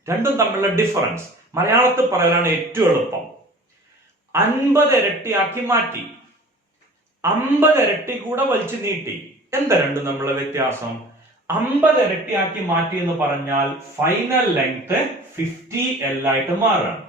രണ്ടും തമ്മിലുള്ള ഡിഫറൻസ് മലയാളത്തിൽ പറയാനാണ് ഏറ്റവും എളുപ്പം. 50 ഇരട്ടിയാക്കി മാറ്റി, 50 ഇരട്ടി കൂടെ വലിച്ചു നീട്ടി. എന്താ രണ്ടും തമ്മിലുള്ള വ്യത്യാസം? 50 ഇരട്ടിയാക്കി മാറ്റി എന്ന് പറഞ്ഞാൽ ഫൈനൽ ലെങ്ത് 50l ആയിട്ട് മാറാണ്.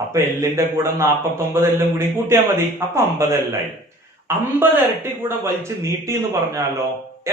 അപ്പൊ എല്ലിന്റെ കൂടെ 49 എല്ലും കൂടി കൂട്ടിയാൽ മതി. അപ്പൊ 50l ആയി. 50 ഇരട്ടി കൂടെ വലിച്ച് നീട്ടി എന്ന് പറഞ്ഞാലോ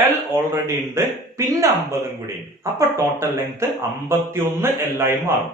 L ഓൾറെഡി ഉണ്ട്, പിന്നെ 50 കൂടി ഉണ്ട്. അപ്പൊ ടോട്ടൽ ലെങ്ത് 51 L ആയി മാറും.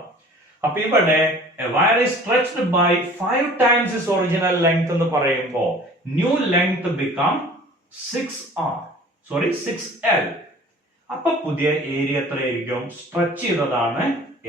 അപ്പൊ ഇവിടെ a wire is stretched by 5 times its original length എന്ന് പറയുമ്പോൾ new length become 6L. അപ്പൊ പുതിയ ഏരിയ എത്രയായിരിക്കും? സ്ട്രെച്ച് ചെയ്തതാണ്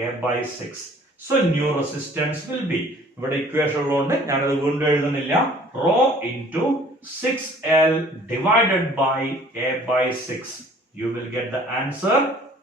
A/6. So new resistance will be, ഇവിടെ ഇക്വേഷൻ ഉള്ളതുകൊണ്ട് ഞാനത് വീണ്ടും എഴുതുന്നില്ല, rho into 6L divided by A/6. You will get the answer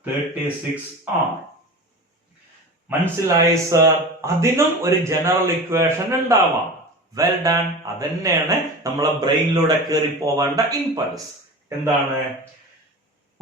36R. മനസ്സിലായി സർ? അതിനും ഒരു ജനറൽ ഇക്വേഷൻ ഉണ്ടാവാം. Well done. അതന്നെയാണ് നമ്മളെ ബ്രെയിനിലൂടെ കയറി പോവേണ്ട ഇമ്പൾസ്. എന്താണ്?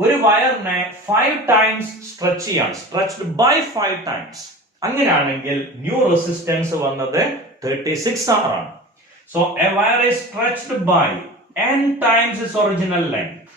ഒരു വയറിനെ 5 ടൈംസ് സ്ട്രെച്ച് ചെയ്യാം, സ്ട്രെച്ച്ഡ് ബൈ 5 ടൈംസ്. അങ്ങനെയാണെങ്കിൽ ന്യൂ റെസിസ്റ്റൻസ് വന്നത് 36R ആണ്. So a wire is stretched by n times its original length.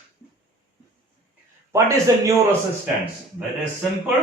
What is the new resistance? Very simple.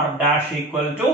R dash equal to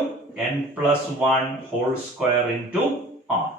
n plus 1 whole square into R.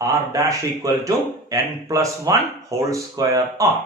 R dash equal to n plus 1 whole square R.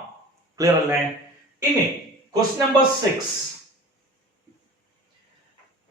Clear alle? Ini question number 6.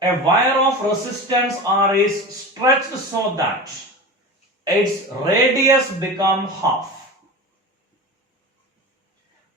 A wire of resistance R is stretched so that its radius become half.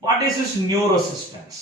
What is its new resistance?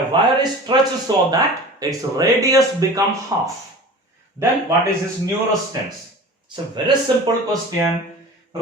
A wire is stretched so that its radius become half. Then what is its new resistance? It's a very simple question.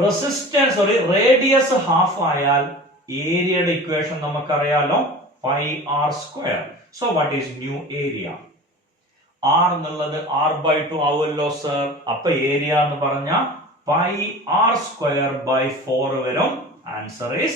Resistance radius half ayal area equation namakkariyalo pi r square. So what is new area? R nallathu r by 2 avullo sir. Appo area ennu paranja pi r square by 4 varum. Answer is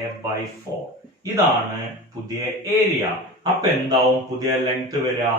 A/4. ഇതാണ് പുതിയ area. അപ്പൊ എന്താവും പുതിയ length വരിക?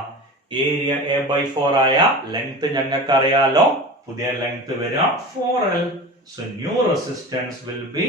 Area A/4 ആയ length ഞങ്ങൾക്ക് അറിയാലോ, പുതിയ ലെങ്ത് വരിക 4L. So new resistance will B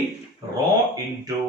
rho into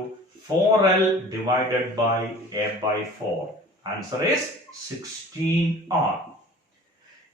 4L divided by A/4. Answer is 16R.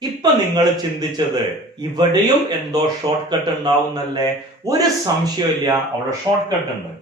ഇപ്പൊ നിങ്ങൾ ചിന്തിച്ചത് ഇവിടെയും എന്തോ ഷോർട്ട് കട്ട് ഉണ്ടാവുന്നല്ലേ? ഒരു സംശയമില്ല, അവിടെ ഷോർട്ട് കട്ട് ഉണ്ട്.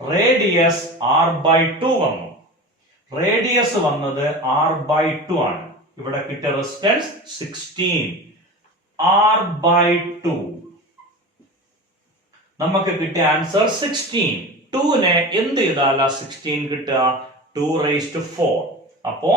റേഡിയസ് R/2 വന്നു. റേഡിയസ് വന്നത് R/2 ആണ്. ഇവിടെ കിട്ടിയ റെസിസ്റ്റൻസ് 16 R/2. നമുക്ക് കിട്ടിയ ആൻസർ 16. 2നെ എന്ത് ചെയ്താല 16 കിട്ടുക? 2 raised to 4. അപ്പോ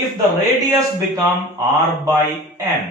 if the radius become R/n,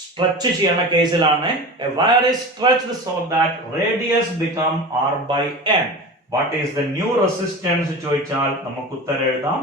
stretch ചെയ്യുന്ന കേസിലാണ് a wire is stretched so that radius become R/n. What is the new resistance ചോദിച്ചാൽ നമുക്ക് ഉത്തരം എഴുതാം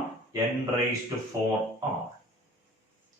n raised to 4R.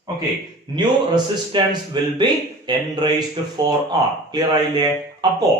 Okay, new resistance will be n raised to 4R. Clear ആയില്ലേ? അപ്പോ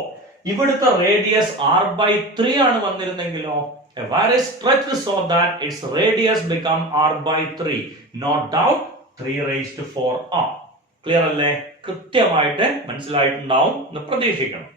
ഇവിടുത്തെ radius R/3 ആണ് വന്നിരുന്നെങ്കിലോ a wire is stretched so that its radius become R/3. No doubt 3 raised to 4R. Clear അല്ലേ? കൃത്യമായിട്ട് മനസ്സിലായിട്ടുണ്ടാവും എന്ന് പ്രതീക്ഷിക്കണം.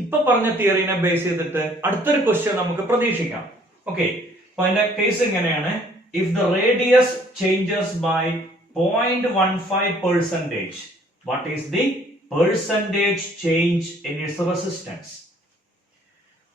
ഇപ്പൊ പറഞ്ഞ തിയറിനെ ബേസ് ചെയ്തിട്ട് അടുത്തൊരു ക്വസ്റ്റ്യൻ നമുക്ക് പ്രതീക്ഷിക്കാം. ഓക്കെ, അപ്പൊ അതിന്റെ കേസ് എങ്ങനെയാണ്? If the radius changes by 0.15%, what is the percentage change in its resistance?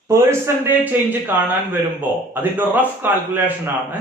Percentage change കാണാൻ വരുമ്പോ അതിന്റെ റഫ് കാൽക്കുലേഷൻ ആണ്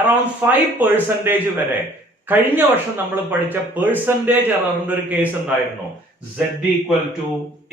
അറൌണ്ട് 5% വരെ. കഴിഞ്ഞ വർഷം നമ്മൾ പഠിച്ച പെർസെന്റേജ് എററിന്റെ ഒരു കേസ് ഉണ്ടായിരുന്നു. Z equal to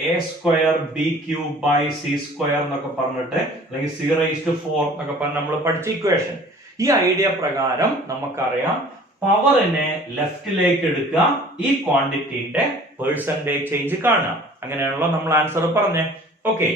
a square b cube by c square എന്നൊക്കെ പറഞ്ഞിട്ട്, അല്ലെങ്കിൽ 0:4 എന്നൊക്കെ പറഞ്ഞ് നമ്മൾ പഠിച്ച ഇക്വേഷൻ. ഈ ഐഡിയ പ്രകാരം നമുക്കറിയാം പവറിനെ ലെഫ്റ്റിലേക്ക് എടുക്കുക, ഈ ക്വാണ്ടിറ്റിന്റെ പെർസെന്റേജ് ചേഞ്ച് കാണുക. അങ്ങനെയാണല്ലോ നമ്മൾ ആൻസർ പറഞ്ഞേ. ഓക്കെ,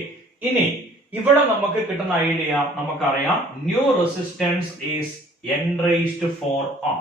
ഇനി ഇവിടെ നമുക്ക് കിട്ടുന്ന ഐഡിയ നമുക്കറിയാം new resistance is n raised to 4R.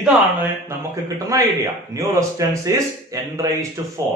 ഇതാണ് നമുക്ക് കിട്ടുന്ന idea. New resistance is n raised to 4.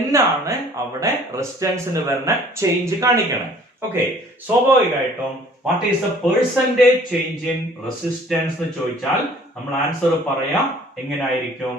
n ആണ് അവിടെ റെസിസ്റ്റൻസിന് വരുന്ന ചേഞ്ച് കാണിക്കണം. ഓക്കെ, സ്വാഭാവികമായിട്ടും what is the percentage change in resistance എന്ന് ചോദിച്ചാൽ നമ്മൾ ആൻസർ പറയാം എങ്ങനെയായിരിക്കും?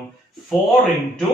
4 into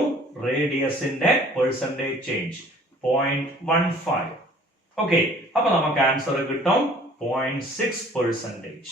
റേഡിയസിന്റെ പെർസെന്റേജ് ചേഞ്ച് 0.15. ഓക്കെ, അപ്പൊ നമുക്ക് ആൻസർ കിട്ടും 0.6%.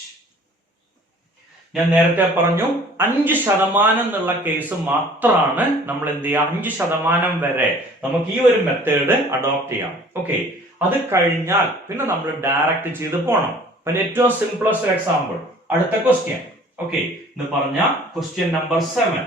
ഞാൻ നേരത്തെ പറഞ്ഞു 5% എന്നുള്ള കേസ് മാത്രമാണ് നമ്മൾ എന്ത് ചെയ്യുക, 5% വരെ നമുക്ക് ഈ ഒരു മെത്തേഡ് അഡോപ്റ്റ് ചെയ്യാം. ഓക്കെ, അത് കഴിഞ്ഞാൽ പിന്നെ നമ്മൾ ഡയറക്റ്റ് ചെയ്ത് പോകണം. പിന്നെ ഏറ്റവും സിംപ്ലസ്റ്റ് എക്സാമ്പിൾ അടുത്ത ക്വസ്റ്റ്യൻ. ഓക്കെ, എന്ന് പറഞ്ഞ ക്വസ്റ്റ്യൻ നമ്പർ 7.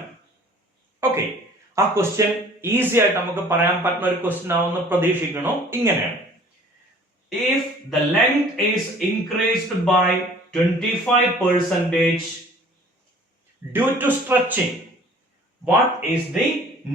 ഓക്കെ, ആ ക്വസ്റ്റ്യൻ ഈസി ആയിട്ട് നമുക്ക് പറയാൻ പറ്റുന്ന ഒരു ക്വസ്റ്റ്യൻ ആവുമെന്ന് പ്രതീക്ഷിക്കുന്നു. ഇങ്ങനെയാണ്: if the length is increased by 25% due to stretching, what is the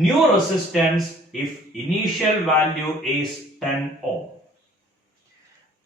new resistance if initial value is 10 ohm?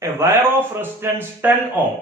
A wire of resistance 10 ohm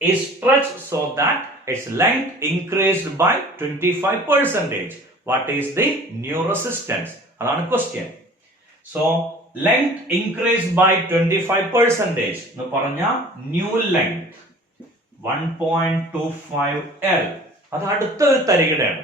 is stretched so that its length increased by 25%. What is the new resistance? That's the question. So length increased by 25%. Nu paranja new length 1.25 L. That's അടുത്ത ഒരു തരികടയാണ്.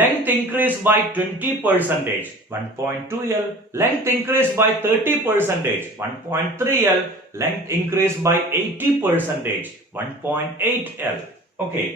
Length increased by 20%, 1.2 L. Length increased by 30%, 1.3 L. Length increased by 80%, 1.8 L. Okay,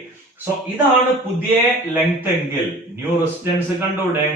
so ഇതാണ് പുതിയ length എങ്കിൽ new resistance കണ്ടൂടെ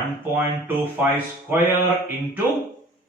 1.25 square into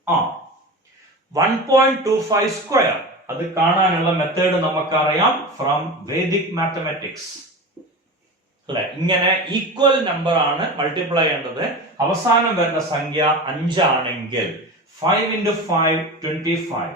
1.25 square. അത് കാണാനുള്ള method നമുക്കറിയാം from Vedic mathematics അല്ലെ. ഇങ്ങനെ ഈക്വൽ നമ്പർ ആണ് മൾട്ടിപ്ലൈ ചെയ്യേണ്ടത്. അവസാനം വരുന്ന സംഖ്യ 5 ആണെങ്കിൽ 5 into 5 25,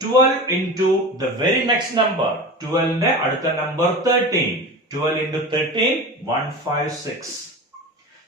12 into the very next number 12 ന്റെ അടുത്ത number 13, 12 into 13 156.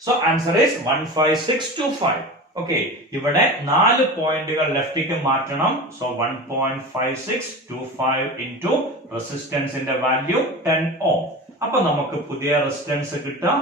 So answer is 15625. Okay, ഇവിടെ 4 പോയിന്റുകൾ ലെഫ്റ്റിലേക്ക് മാറ്റണം. സോ 1.5625 into റെസിസ്റ്റൻസിന്റെ വാല്യൂ 10 ohm. അപ്പൊ നമുക്ക് പുതിയ റെസിസ്റ്റൻസ് കിട്ടാം.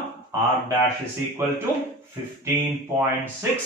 R dash is equal to 15.6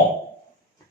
ohm.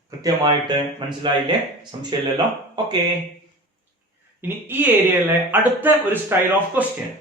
കൃത്യമായിട്ട് മനസ്സിലായില്ലേ? സംശയമില്ലല്ലോ. ഓക്കെ, ഇനി ഈ ഏരിയയിലെ അടുത്ത ഒരു സ്റ്റൈൽ ഓഫ് ക്വസ്റ്റ്യൻ.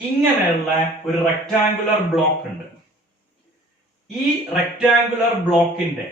ഇങ്ങനെയുള്ള ഒരു റെക്ടാങ്കുലർ ബ്ലോക്ക് ഉണ്ട്. ഈ റെക്ടാങ്കുലർ ബ്ലോക്കിന്റെ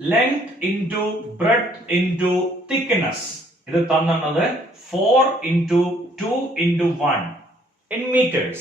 length into breadth into thickness ഇത് തന്നത് 4 into 2 into 1 in meters.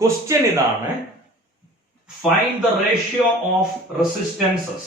Question ഇതാണ്: find the ratio of resistances.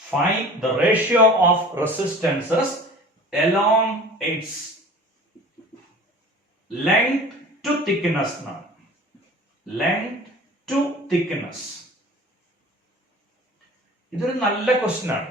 Find the ratio of resistances along its length to thickness. Now, length to thickness. ഇതൊരു നല്ല question ആണ്.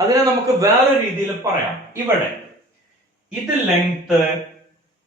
അതിനെ നമുക്ക് വേറെ രീതിയിൽ പറയാം. ഇവിടെ ഇത് ലെങ്ത്,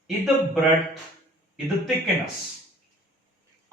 ഇത് ബ്രെഡ്ത്ത്, ഇത് തിക്നെസ്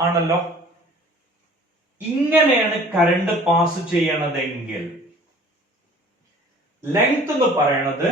ആണല്ലോ. ഇങ്ങനെയാണ് കറണ്ട് പാസ് ചെയ്യണതെങ്കിൽ ലെങ്ത് എന്ന് പറയുന്നത്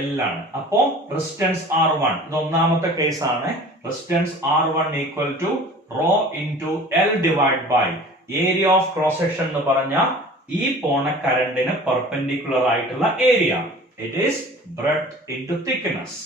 L ആണ്. അപ്പോ റെസിസ്റ്റൻസ് R1, ഇത് ഒന്നാമത്തെ കേസാണ്. Resistance R1 equal to rho into L divide by area of cross section എന്ന് പറഞ്ഞ ഈ പോണ കറണ്ടിന് പെർപെൻഡിക്കുലർ ആയിട്ടുള്ള area. It is breadth into thickness.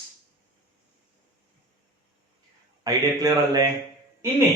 Idea clear അല്ലേ? ഇനി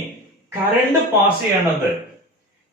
കറണ്ട് പാസ് ചെയ്യണത്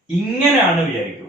ഇങ്ങനെയാണ് വിചാരിക്കൂ.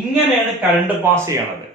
ഇങ്ങനെയാണ് കറണ്ട് പാസ് ചെയ്യണത്.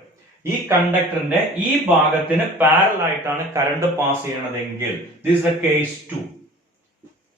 ഈ കണ്ടക്ടറിന്റെ ഈ ഭാഗത്തിന് പാരലൽ ആയിട്ടാണ് കറണ്ട് പാസ് ചെയ്യണതെങ്കിൽ ദിസ് ദ കേസ് 2.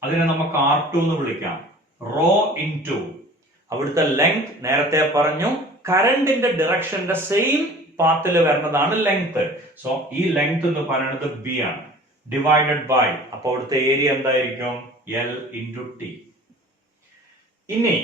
അതിനെ നമുക്ക് R2 എന്ന് വിളിക്കാം. റോ ഇൻറ്റു അവിടുത്തെ ലെങ്ത് നേരത്തെ പറഞ്ഞു കറണ്ടിന്റെ ഡിറക്ഷന്റെ സെയിം പാത്തിൽ വരുന്നതാണ് ലെങ്ത്. സോ ഈ ലെങ്ത് എന്ന് പറയുന്നത് B ആണ്. ഡിവൈഡഡ് ബൈ അപ്പൊ അവിടുത്തെ ഏരിയ എന്തായിരിക്കും? L into T. ഇനി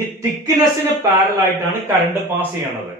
ഈ തിക്നെസ്സിന് പാരലൽ ആയിട്ടാണ് കറണ്ട് പാസ് ചെയ്യണത്.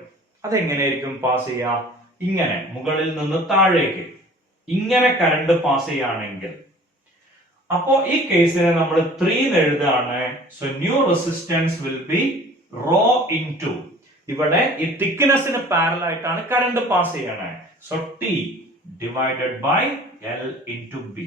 അതെങ്ങനെയായിരിക്കും പാസ് ചെയ്യുക? ഇങ്ങനെ മുകളിൽ നിന്ന് താഴേക്ക് ഇങ്ങനെ കറണ്ട് പാസ് ചെയ്യുകയാണെങ്കിൽ അപ്പോ ഈ കേസിനെ നമ്മൾ 3 എഴുതാണ്. So new resistance will be rho into ഇവിടെ ഈ തിക്നെസ്സിന് പാരലൽ ആയിട്ടാണ് കറണ്ട് പാസ് ചെയ്യണേ. So T divided by L into B.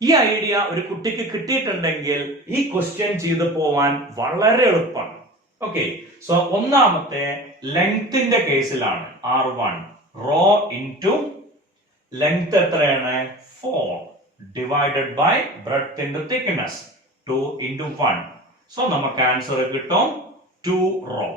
ഈ ഐഡിയ ഒരു കുട്ടിക്ക് കിട്ടിയിട്ടുണ്ടെങ്കിൽ ഈ ക്വസ്റ്റ്യൻ ചെയ്തു പോവാൻ വളരെ എളുപ്പമാണ്. ഓക്കെ, സോ ഒന്നാമത്തെ ലെങ്ത്തിന്റെ കേസിലാണ് R1 റോ ഇൻറ്റു ലെങ്ത് എത്രയാണ്? 4 divided by breadth into thickness 2 into 1. So നമുക്ക് ആൻസർ കിട്ടും 2 റോ.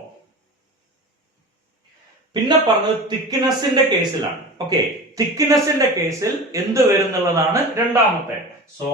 പിന്നെ പറഞ്ഞത് തിക്നെസിന്റെ കേസിലാണ്. ഓക്കെ, തിക്നെസിന്റെ കേസിൽ എന്ത് വരുന്നുള്ളതാണ് രണ്ടാമത്തെ. സോ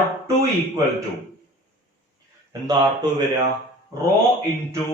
R2 ഈക്വൽ ടു എന്താ R2 വരിക? Rho into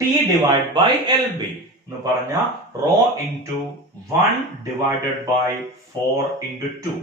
T divide by LB എന്ന് പറഞ്ഞ rho into 1 divided by 4 into 2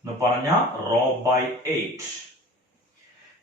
എന്ന് പറഞ്ഞ റോ ബൈ 8.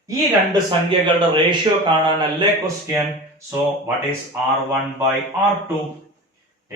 ഈ രണ്ട് സംഖ്യകളുടെ റേഷ്യോ കാണാനല്ലേ question. So what is R1 by R2?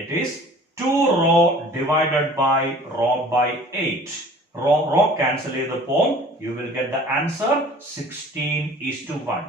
It is 2 rho divided by rho by 8. Rho cancel ചെയ്തപ്പോൾ you will get the answer 16:1.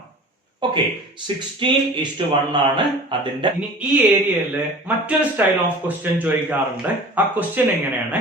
Okay, 16:1 ആണ് അതിന്റെ. ഇനി ഈ ഏരിയയിൽ മറ്റൊരു സ്റ്റൈൽ ഓഫ് ക്വസ്റ്റ്യൻ ചോദിക്കാറുണ്ട്. ആ ക്വസ്റ്റ്യൻ എങ്ങനെയാണ്?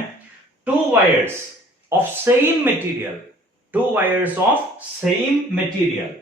2 wires of same material. 2 wires of same material.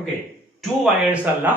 Okay, 2 wires alla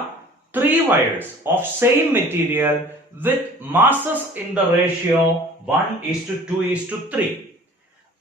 3 wires of same material with masses in the ratio 1:2:3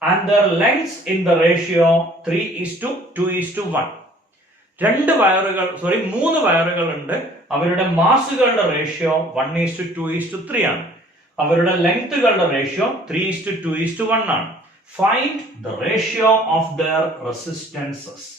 and their lengths in the ratio 3:2:1. രണ്ട് വയറുകൾ മൂന്ന് വയറുകൾ ഉണ്ട്. അവരുടെ മാസുകളുടെ റേഷ്യോ 1:2:3 ആണ്. അവരുടെ ലെങ്തുകളുടെ റേഷ്യോ 3:2:1 ആണ്. Find the ratio of their resistances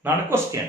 എന്നാണ് ക്വസ്റ്റ്യൻ.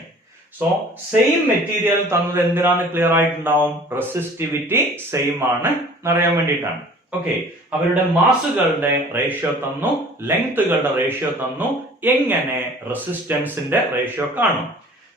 സോ സെയിം മെറ്റീരിയൽ തന്നത് എന്തിനാണ് ക്ലിയർ ആയിട്ടുണ്ടാവും? റെസിസ്റ്റിവിറ്റി സെയിം ആണ് എന്നറിയാൻ വേണ്ടിയിട്ടാണ്. ഓക്കെ, അവരുടെ മാസുകളുടെ റേഷ്യോ തന്നു, ലെങ്തുകളുടെ റേഷ്യോ തന്നു. എങ്ങനെ റെസിസ്റ്റൻസിന്റെ റേഷ്യോ കാണും?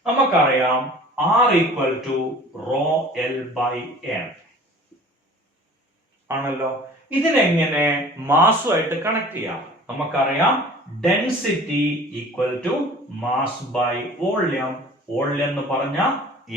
നമുക്കറിയാം R equal to rho L by M ആണല്ലോ. ഇതിനെങ്ങനെ മാസുമായിട്ട് കണക്ട് ചെയ്യാം? നമുക്കറിയാം density equal to mass by volume. Volume എന്ന് പറഞ്ഞ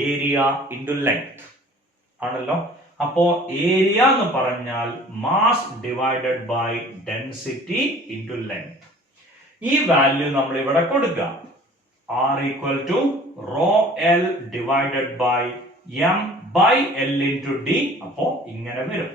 ഏരിയ ഇൻറ്റു ലെങ്ത് ആണല്ലോ. അപ്പോ ഏരിയ എന്ന് പറഞ്ഞാൽ mass divided by density into length. ഈ വാല്യൂ നമ്മൾ ഇവിടെ കൊടുക്കുക. R equal to rho L divided by M by L into D. അപ്പോ ഇങ്ങനെ വരും.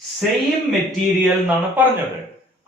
സെയിം മെറ്റീരിയൽ എന്നാണ് പറഞ്ഞത്.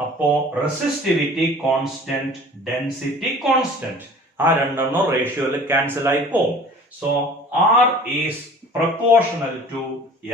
അപ്പോ റെസിസ്റ്റിവിറ്റി കോൺസ്റ്റന്റ്, ഡെൻസിറ്റി കോൺസ്റ്റന്റ്. ആ രണ്ടെണ്ണം റേഷ്യോയിൽ ക്യാൻസൽ ആയി പോകും. So R is proportional to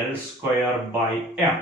L square by M.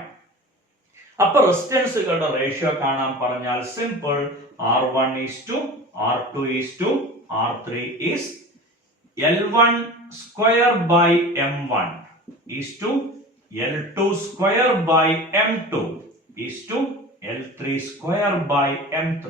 അപ്പൊ റെസിസ്റ്റൻസുകളുടെ റേഷ്യോ കാണാൻ പറഞ്ഞാൽ simple. R1 is to R2 is to R3 is L1 square by M1 is to L2 square by M2 is to L3 square by M3.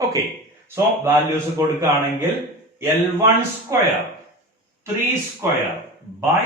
Okay, so values കൊടുക്കുകയാണെങ്കിൽ L1 square 3 square by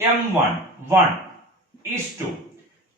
M1 1 is to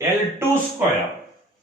L2 square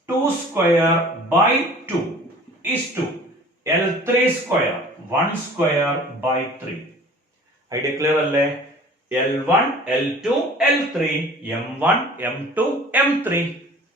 2 square by 2 is to L3 square 1 square by 3. Idea clear അല്ലേ? L1 L2 L3 M1 M2 M3.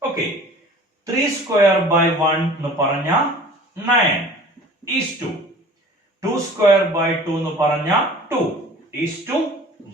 Okay, 3 square by 1 എന്ന് പറഞ്ഞ 9 is to 2 square by 2 എന്ന് പറഞ്ഞ 2 is to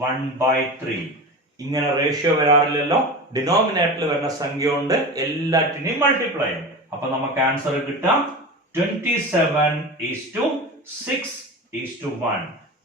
1 by 3. ഇങ്ങനെ ratio വരാറില്ലല്ലോ. ഡിനോമിനേറ്ററിൽ വരുന്ന സംഖ്യ കൊണ്ട് എല്ലാറ്റിനെയും മൾട്ടിപ്ലൈ ചെയ്യും. അപ്പൊ നമുക്ക് ആൻസർ കിട്ടാം 27:6:1.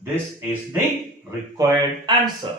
This is the required answer.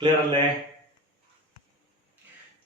Clear അല്ലേ?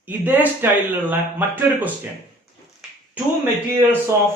ഇതേ സ്റ്റൈലിലുള്ള മറ്റൊരു question. Two materials of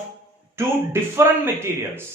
two different materials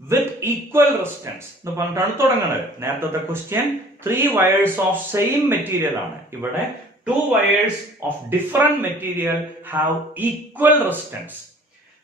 with equal resistance എന്ന് പറഞ്ഞിട്ടാണ് തുടങ്ങുന്നത്. നേരത്തെ question 3 wires of same material ആണ്. ഇവിടെ 2 wires of different material have equal resistance.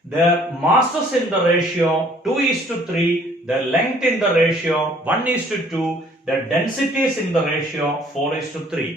Their masses in the ratio 2:3, their length in the ratio 1:2, their densities in the ratio 4:3.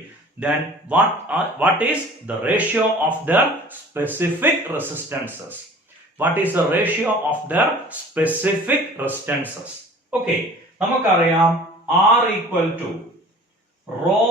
Then what is the ratio of their specific resistances? What is the ratio of their specific resistances? Okay, നമുക്കറിയാം R equal to rho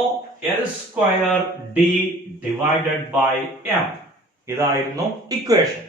L square D divided by M. ഇതായിരുന്നു equation.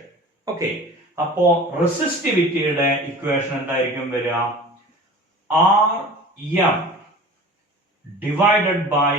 Okay, അപ്പോ റെസിസ്റ്റിവിറ്റിയുടെ equation എന്തായിരിക്കും വരിക? R M divided by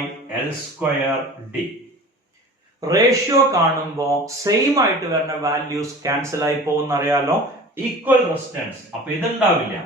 L square D. Ratio കാണുമ്പോ same ആയിട്ട് വരുന്ന values cancel ആയി പോകുന്ന അറിയാലോ. ഈക്വൽ റെസിസ്റ്റൻസ്, അപ്പൊ ഇതുണ്ടാവില്ല.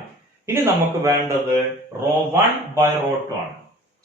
ഇനി നമുക്ക് വേണ്ടത് റോ 1 ബൈ റോ 2 ആണ്.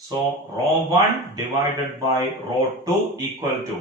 So rho 1 divided by rho 2 equal to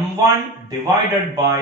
m1 divided by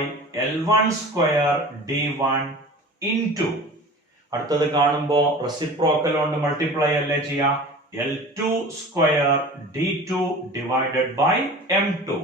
l1 square d1 into, അടുത്തത് കാണുമ്പോ റെസിപ്രോക്കൽ കൊണ്ട് മൾട്ടിപ്ലൈ അല്ലേ ചെയ്യാ, l2 square d2 divided by m2.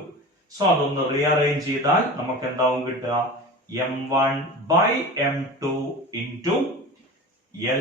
So അതൊന്ന് റീഅറേഞ്ച് ചെയ്താൽ നമുക്ക് എന്താവും കിട്ടുക, m1 by m2 into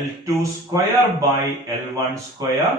l2 square by l1 square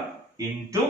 into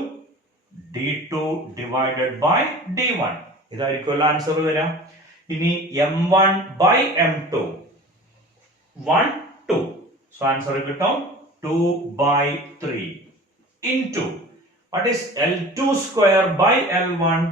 d2 divided by d1. ഇതായിരിക്കുമല്ലോ ആൻസർ വരാം. ഇനി m1 by m2 1 2, so answer കിട്ടും 2 by 3 into what is l2 square by l1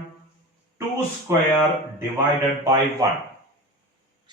2 square divided by 1.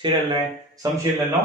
ശരിയല്ലേ, സംശയമില്ലല്ലോ.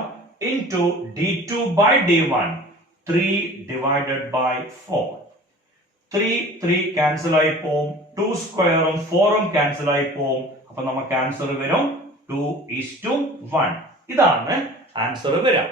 Into d2 by d1 3 divided by 4. 3 cancel ആയി പോവും, 2 സ്ക്വയറും 4ഉം cancel ആയി പോവും. അപ്പൊ നമുക്ക് ആൻസർ വരും 2:1. ഇതാണ് ആൻസർ വരാം.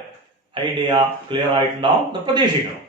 ഐഡിയ ക്ലിയർ ആയിട്ടുണ്ടാവും എന്ന് പ്രതീക്ഷിക്കണം.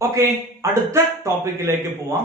ഓക്കെ, അടുത്ത ടോപ്പിക്കിലേക്ക് പോവാം.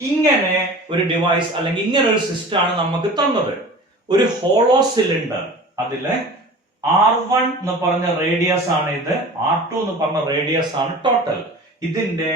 ഇങ്ങനെ ഒരു ഡിവൈസ് അല്ലെങ്കിൽ ഇങ്ങനെ ഒരു സിസ്റ്റം ആണ് നമുക്ക് തന്നത്. ഒരു ഹോളോ സിലിണ്ടർ, അതില് R1 എന്ന് പറഞ്ഞ റേഡിയസ് ആണ് ഇത്, R2 എന്ന് പറഞ്ഞ റേഡിയസ് ആണ് ടോട്ടൽ. ഇതിന്റെ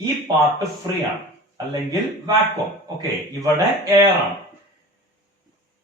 ഈ പാർട്ട് ഫ്രീ ആണ് അല്ലെങ്കിൽ വാക്വം. ഓക്കെ, ഇവിടെ എയർ ആണ്.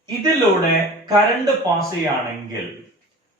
ഇതിലൂടെ കറണ്ട് പാസ് ചെയ്യുകയാണെങ്കിൽ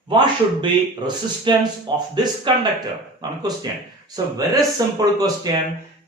what should be resistance of this conductor? ആണ് question. So very simple question.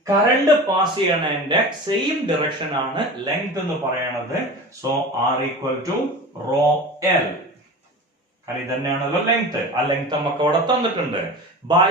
Current pass ചെയ്യണതിന്റെ സെയിം ഡയറക്ഷൻ ആണ് ലെങ്ത് എന്ന് പറയണത്. So R equal to rho L, കാരണം ഇത് തന്നെയാണല്ലോ ലെങ്ത്. ആ ലെങ്ത് നമുക്ക് അവിടെ തന്നിട്ടുണ്ട്. By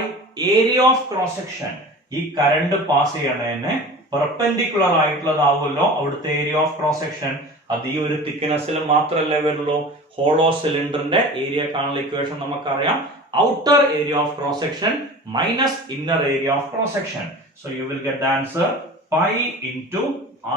area of cross section. ഈ കറണ്ട് പാസ് ചെയ്യണതിന് പെർപെൻഡിക്കുലർ ആയിട്ടുള്ളതാവുമല്ലോ അവിടുത്തെ ഏരിയ ഓഫ് ക്രോസ് സെക്ഷൻ. അത് ഈ ഒരു തിക്നെസ്സിൽ മാത്രമല്ലേ വരുള്ളൂ. ഹോളോ സിലിണ്ടറിന്റെ ഏരിയ കാണുന്ന ഇക്വേഷൻ നമുക്കറിയാം, outer area of cross section minus inner area of cross section. So you will get the answer pi into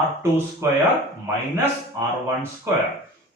R2 square minus R1 square.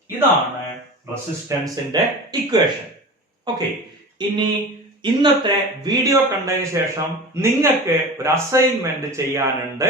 ഇതാണ് റെസിസ്റ്റൻസിന്റെ ഇക്വേഷൻ. ഓക്കെ, ഇനി ഇന്നത്തെ വീഡിയോ കണ്ടതിന് ശേഷം നിങ്ങൾക്ക് ഒരു അസൈൻമെന്റ് ചെയ്യാനുണ്ട്.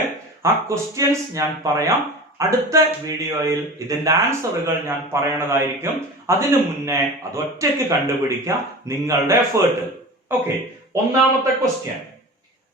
ആ ക്വസ്റ്റ്യൻസ് ഞാൻ പറയാം. അടുത്ത വീഡിയോയിൽ ഇതിന്റെ ആൻസറുകൾ ഞാൻ പറയണതായിരിക്കും. അതിനു മുന്നേ അത് ഒറ്റയ്ക്ക് കണ്ടുപിടിക്കാം നിങ്ങളുടെ എഫേർട്ടിൽ. ഓക്കെ, ഒന്നാമത്തെ question.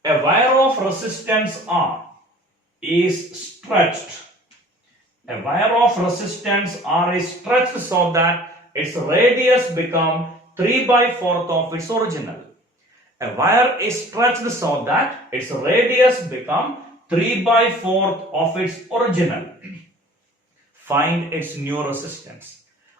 A wire of resistance R is stretched. A wire of resistance R is stretched so that its radius become 3/4 of its original. A wire is stretched so that its radius become 3/4 of its original. Find its new resistance.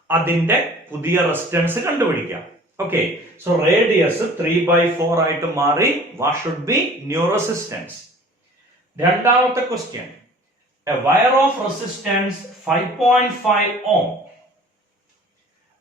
അതിന്റെ പുതിയ resistance കണ്ടുപിടിക്കാം. Okay, so radius 3/4 ആയിട്ട് മാറി. What should be new resistance? രണ്ടാമത്തെ question. A wire of resistance 5.5 ohm.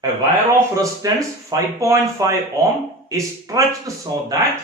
A wire of resistance 5.5 ohm is stretched so that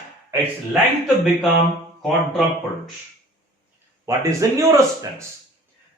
its length become quadrupled. What is the new resistance?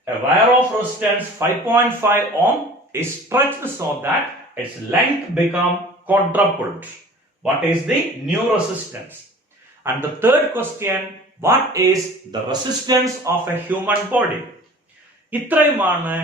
A wire of resistance 5.5 ohm is stretched so that its length become quadrupled. What is the new resistance? And the third question, what is the resistance of a human body? ഇത്രയുമാണ്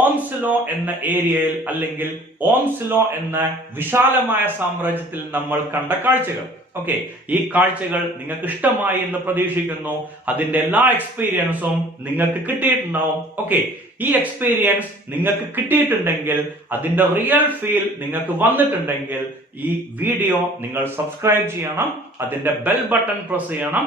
Ohm's law എന്ന ഏരിയയിൽ അല്ലെങ്കിൽ Ohm's law എന്ന വിശാലമായ സാമ്രാജ്യത്തിൽ നമ്മൾ കണ്ട കാഴ്ചകൾ. ഓക്കെ, ഈ കാഴ്ചകൾ നിങ്ങൾക്ക് ഇഷ്ടമായി എന്ന് പ്രതീക്ഷിക്കുന്നു. അതിന്റെ എല്ലാ എക്സ്പീരിയൻസും നിങ്ങൾക്ക് കിട്ടിയിട്ടുണ്ടാവും. ഓക്കെ, ഈ എക്സ്പീരിയൻസ് നിങ്ങൾക്ക് കിട്ടിയിട്ടുണ്ടെങ്കിൽ, അതിന്റെ റിയൽ ഫീൽ നിങ്ങൾക്ക് വന്നിട്ടുണ്ടെങ്കിൽ ഈ വീഡിയോ നിങ്ങൾ സബ്സ്ക്രൈബ് ചെയ്യണം, അതിന്റെ ബെൽ ബട്ടൺ പ്രസ് ചെയ്യണം,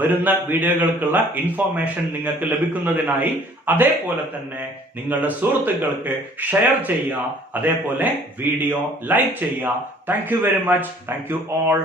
വരുന്ന വീഡിയോകൾക്കുള്ള ഇൻഫോർമേഷൻ നിങ്ങൾക്ക് ലഭിക്കുന്നതിനായി. അതേപോലെ തന്നെ നിങ്ങളുടെ സുഹൃത്തുക്കൾക്ക് ഷെയർ ചെയ്യുക, അതേപോലെ വീഡിയോ ലൈക്ക് ചെയ്യുക. Thank you very much. Thank you all.